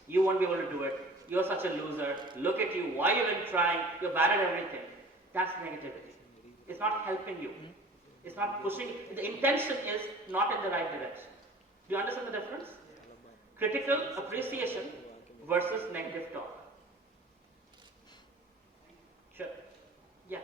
you won't be able to do it. You're such a loser. Look at you. Why are you even trying? You're bad at everything. That's negativity. It's not helping you. It's not pushing. The intention is not in the right direction. Do you understand the difference? Critical appreciation versus negative talk. Sure. Yeah.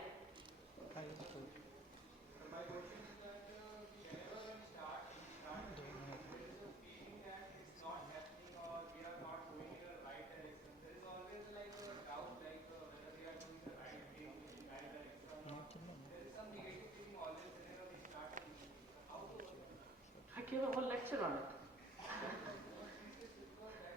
I gave a whole lecture on it.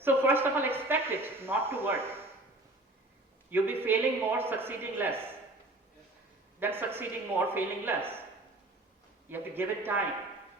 So first of all, expect it not to work. You'll be failing more, succeeding less. Then succeeding more, failing less. You have to give it time.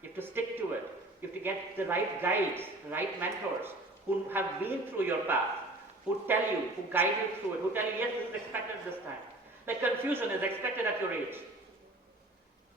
You have to stick to it. You have to get the right guides, the right mentors who have been through your path, who tell you, who guide you through it, who tell you, yes, this is expected this time. Like confusion is expected at your age.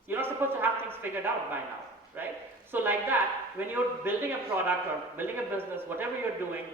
You're not supposed to have things figured out by now, right? So like that, when you're building a product or building a business, whatever you're doing,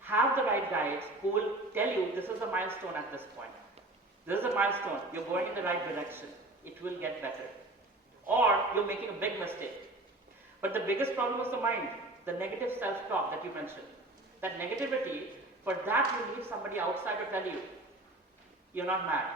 have the right guides who will tell you this is a milestone at this point. This is a milestone. You're going in the right direction. It will get better. Or you're making a big mistake. But the biggest problem is the mind, the negative self-talk that you mentioned. That negativity, for that you need somebody outside to tell you, you're not mad.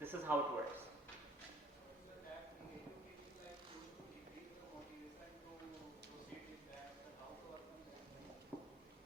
This is how it works.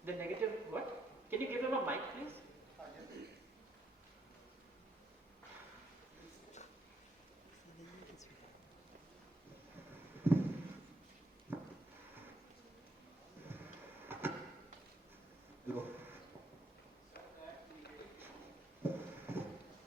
The negative what? Can you give him a mic, please?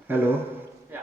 Hello. Yeah.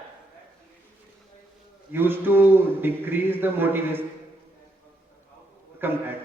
Used to decrease the motivation. Come that.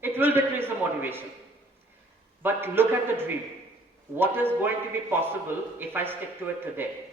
It will decrease the motivation. But look at the dream. What is going to be possible if I stick to it today?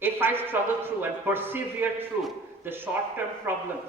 If I struggle through and persevere through the short-term problems,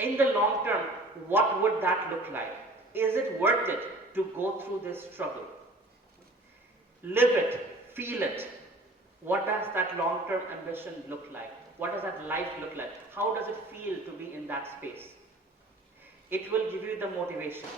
In the long term, what would that look like? Is it worth it to go through this struggle? Live it, feel it. What does that long-term ambition look like? What does that life look like? How does it feel to be in that space? It will give you the motivation.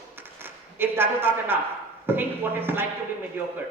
If that is not enough, think what it's like to be mediocre.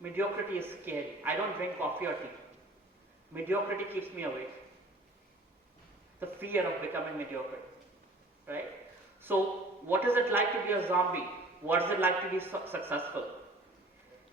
Mediocrity is scary. I don't drink coffee or tea. Mediocrity keeps me awake. The fear of becoming mediocre, right? So what is it like to be a zombie? What is it like to be successful?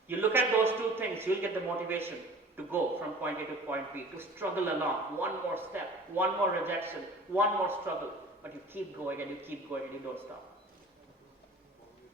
You look at those two things, you'll get the motivation to go from point A to point B, to struggle along, one more step, one more rejection, one more struggle, but you keep going and you keep going and you don't stop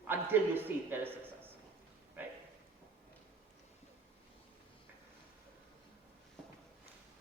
until you see there is success, right?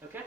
Okay?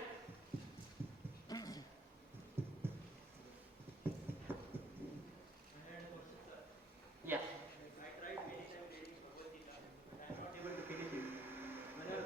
Yeah.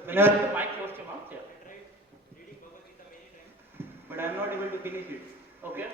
When I The mic close to your mouth, yeah. I tried reading Bhagavad Gita many times, but I am not able to finish it. Okay.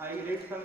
I read some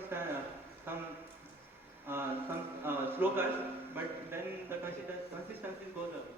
slokas, but then the consistency goes away.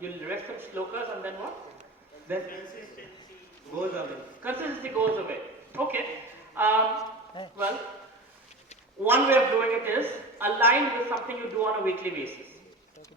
You'll read some slokas and then what? Then consistency goes away. Consistency goes away. Okay. Well, one way of doing it is align with something you do on a weekly basis.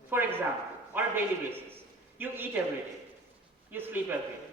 For example, on a daily basis. You eat every day. You sleep every day.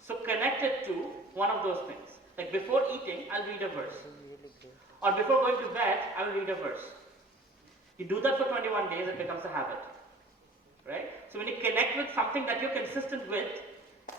So connect it to one of those things. Like before eating, I'll read a verse. Or before going to bed, I will read a verse. You do that for 21 days, it becomes a habit. Right? So when you connect with something that you're consistent with,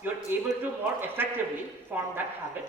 you're able to more effectively form that habit.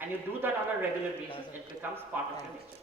And you do that on a regular basis, it becomes part of your nature.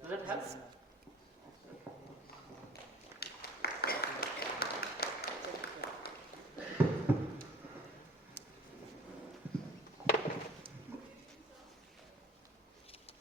Does that help?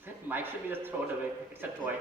That mic should be just thrown away. It's a toy.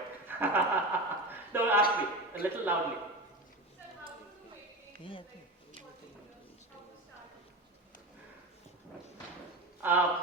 No, ask me a little loudly.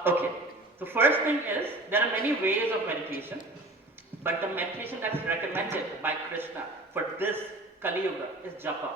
Okay. So first thing is there are many ways of meditation, but the meditation that's recommended by Krishna for this Kali Yuga is japa,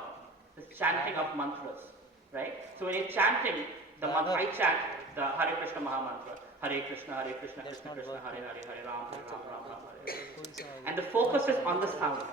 this chanting of mantras, right? So when you're chanting the mantra, I chant the Hare Krishna Maha Mantra, Hare Krishna, Krishna Krishna, Hare Hare, Hare Ram, Ram Ram, Hare Hare. And the focus is on the sound.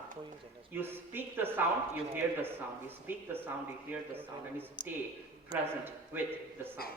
You speak the sound, you hear the sound. You speak the sound, you hear the sound, and you stay present with the sound.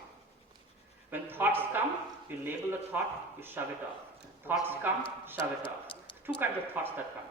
When thoughts come, you label the thought, you shove it off. Thoughts come, shove it off. Two kinds of thoughts that come.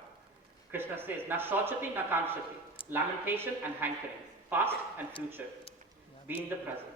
Krishna says, na shochati, na kanshati. Lamentation and hankering. Past and future. Be in the present.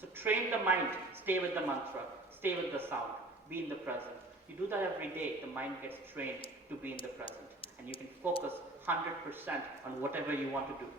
So train the mind, stay with the mantra, stay with the sound, be in the present. You do that every day, the mind gets trained to be in the present. And you can focus 100% on whatever you want to do.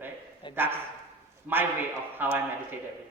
Right? That's my way of how I meditate every day.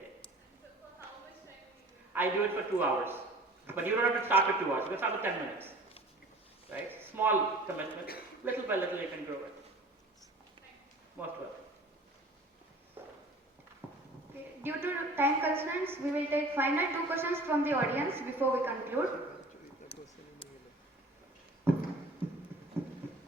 I do it for 2 hours. But you don't have to start with 2 hours. You can start with 10 minutes. Right? Small commitment. Little by little you can grow it. Most welcome. Okay. Due to time constraints, we will take final 2 questions from the audience before we conclude.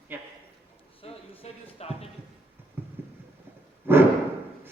Yeah. Sir, you said you started.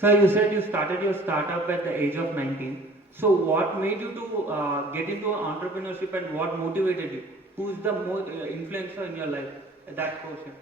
Sir, you said you started your startup at the age of 19. So what made you to get into entrepreneurship and what motivated you? Who's the most influencer in your life? That question.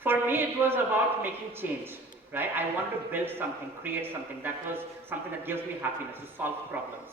For me, it was about making change, right? I wanted to build something, create something. That was something that gives me happiness, to solve problems.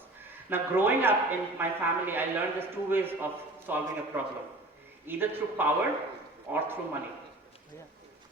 Now, growing up in my family, I learned there's 2 ways of solving a problem. Either through power or through money,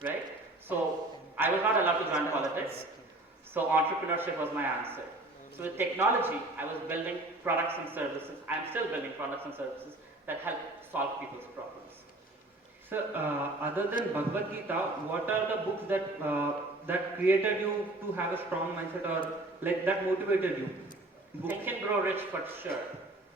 right? So, I was not allowed to join politics. So, entrepreneurship was my answer. So, with technology, I was building products and services. I'm still building products and services that help solve people's problems. So, other than Bhagavad Gita, what are the books that created you to have a strong mindset or like that motivated you? Books. Think and Grow Rich for sure.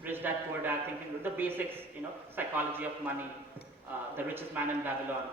Rich Dad Poor Dad, Think and Grow. The basics, psychology of money, The Richest Man in Babylon.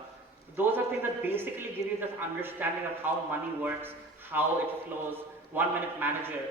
Those are things that basically give you this understanding of how money works, how it flows. 1 Minute Manager,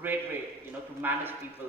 great way, to manage people,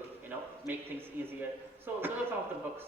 make things easier. So those are some of the books.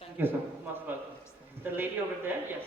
Thank you, sir. Most welcome. The lady over there, yes.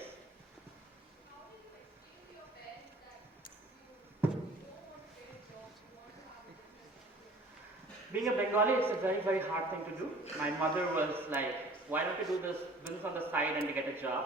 Being a Bengali, it's a very, very hard thing to do. My mother was like, why don't you do this business on the side and you get a job?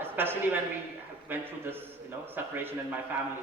Especially when we went through this, separation in my family.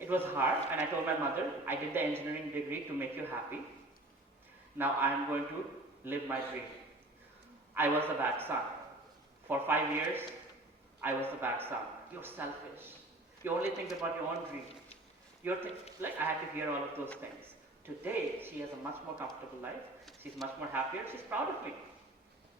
It was hard, and I told my mother, I did the engineering degree to make you happy. Now I am going to live my dream. I was the bad son. For 5 years, I was the bad son. You're selfish. You only think about your own dream. I had to hear all of those things. Today, she has a much more comfortable life. She's much more happier. She's proud of me.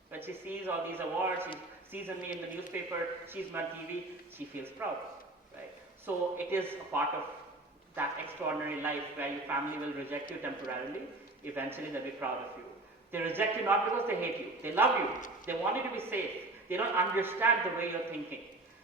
When she sees all these awards, she sees me in the newspaper, sees me on TV, she feels proud, right? So it is a part of that extraordinary life where your family will reject you temporarily. Eventually, they'll be proud of you. They reject you not because they hate you. They love you. They want you to be safe. They don't understand the way you're thinking.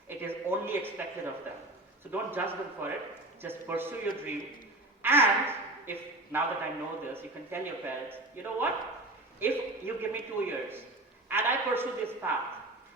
It is only expected of them. So don't judge them for it. Just pursue your dream. And if, now that I know this, you can tell your parents, you know what? If you give me 2 years and I pursue this path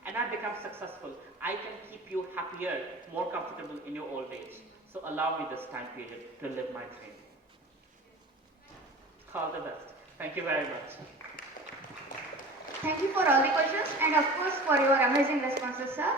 and I become successful, I can keep you happier, more comfortable in your old age. So allow me this time period to live my dream. All the best. Thank you very much. Thank you for all the questions and of course for your amazing responses, sir.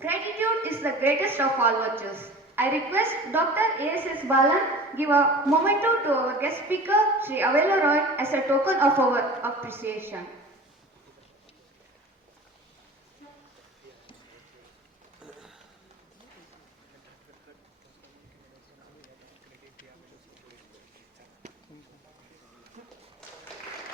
Gratitude is the greatest of all virtues. I request Dr. 𝗂𝗗𝗲𝗃 give a memento to our guest speaker, Sri Avelo Roy, as a token of our appreciation.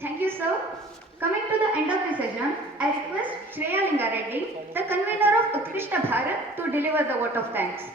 Thank you, sir. Coming to the end of the session, I request 𝗧𝗶𝗺𝗲𝗃, the convener of 𝗗𝗗𝘁𝗲𝗃, to deliver the vote of thanks.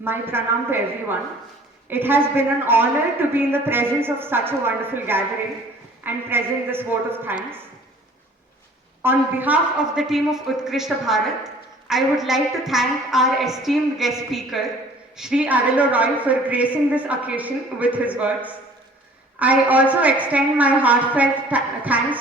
My pranam to everyone. It has been an honor to be in the presence of such a wonderful gathering and present this vote of thanks. On behalf of the team of 𝗗𝗗𝘁𝗲𝗃, I would like to thank our esteemed guest speaker, Sri Avelo Roy, for gracing this occasion with his words. I also extend my heartfelt thanks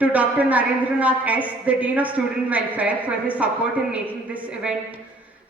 to Dr. Narendranath S., the Dean of Student Welfare, for his support in making this event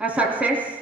a success.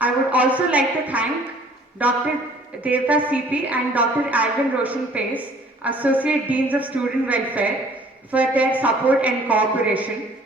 I would also like to thank Dr. 𝗩𝗲𝗃𝗲 and Dr. Alvin Roshan Pace, Associate Deans of Student Welfare, for their support and cooperation.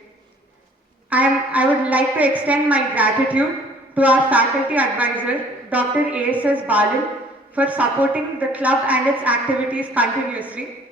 I would like to extend my gratitude to our faculty advisor, Dr. 𝗂𝗗𝗃𝗲𝗃, for supporting the club and its activities continuously.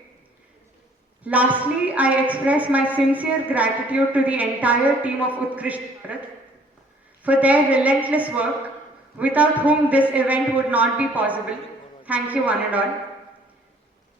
Lastly, I express my sincere gratitude to the entire team of 𝗗𝗗𝘁𝗲𝗃 for their relentless work, without whom this event would not be possible. Thank you one and all.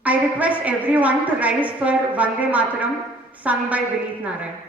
I request everyone to rise for Vande Mataram, sung by Vineet Narayan.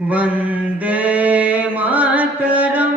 Vande Mataram,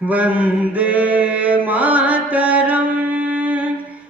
Vande Mataram,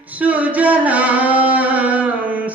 Sujalam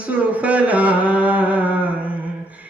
Sufalam,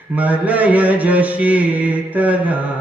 Malayaj Sheetalam,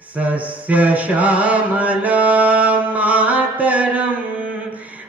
Sasya Shamalam Mataram,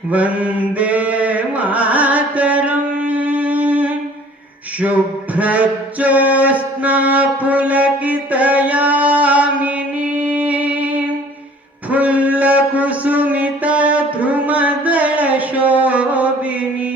Vande Mataram, Shubhrajyosna Pulakitayamini, Phullakusumita Dhrumadala Shobini,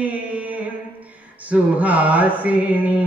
Suhasini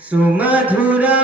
Sumadhura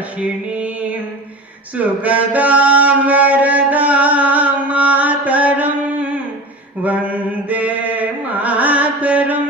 Bhashini, Sukadam Varadam Mataram, Vande Mataram,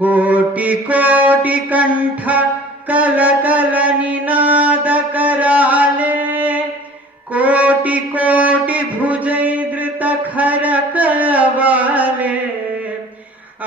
कोटि कोटि कंठ कल कल निनाद कराले, कोटि कोटि भुजै धृत खर करवाले।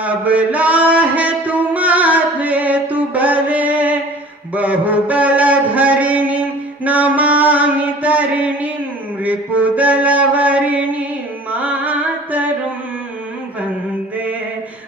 अबला है तुम्हारे तु बले, बहुबल धरिणी नमामि तरिणीं रिपुदल वरिणी मातरं वन्दे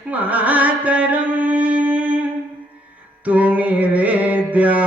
मातरम्। तुमि वेद्या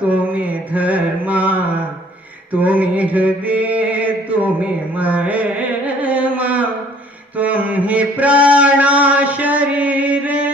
तुमि धर्मा, तुमि हृदय तुमि महिमा, तुम ही प्राणा शरीरे,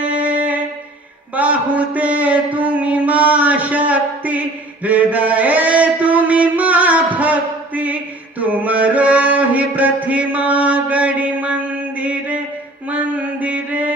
बाहुते तुमि मां शक्ति, हृदये तुमि मां भक्ति। तुमरो ही प्रतिमा गढ़ी मंदिरे मंदिरे,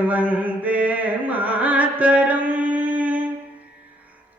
वंदे मातरम।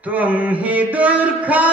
तुम ही दुर्गा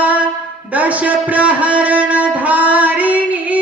दश प्रहरण धारिणी,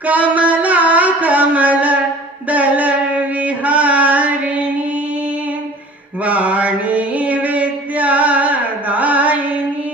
कमला कमल दल विहारिणी, वाणी विद्या दायिनी।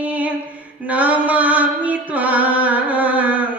नमामि त्वां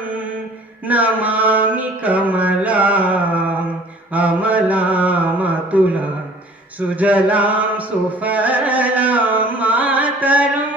नमामि कमलाम् अमलाम् अतुलां, सुजलां सुफलां मातरं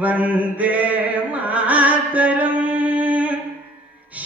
वन्दे मातरम्।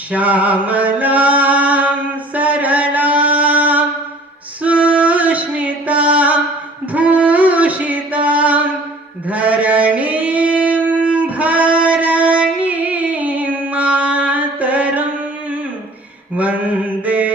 श्यामलां सरलां सुस्मितां भूषितां, धरणीं भरणीं मातरं वन्दे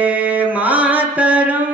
मातरं,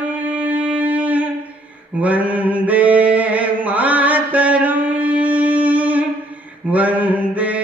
वन्दे मातरं, Vande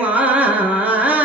Mataram.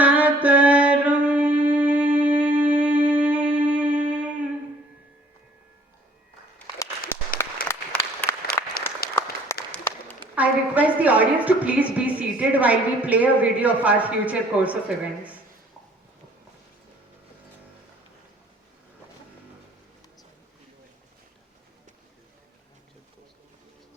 I request the audience to please be seated while we play a video of our future course of events.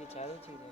ये चारों चीज़ें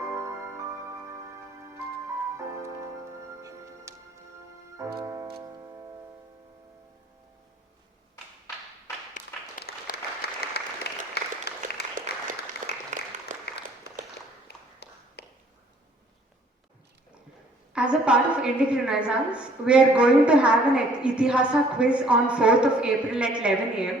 As a part of Indic Renaissance, we are going to have an 𝗍𝗗𝗃 quiz on 4th of April at 11 a.m.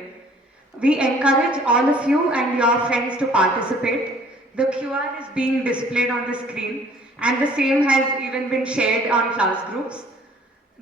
We encourage all of you and your friends to participate. The QR is being displayed on the screen and the same has even been shared on class groups.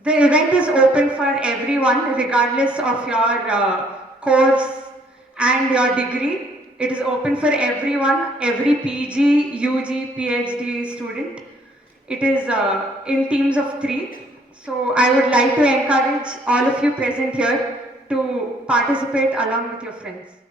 The event is open for everyone regardless of your course and your degree. It is open for everyone, every PG, UG, PhD student. It is in teams of 3. So I would like to encourage all of you present here to participate along with your friends.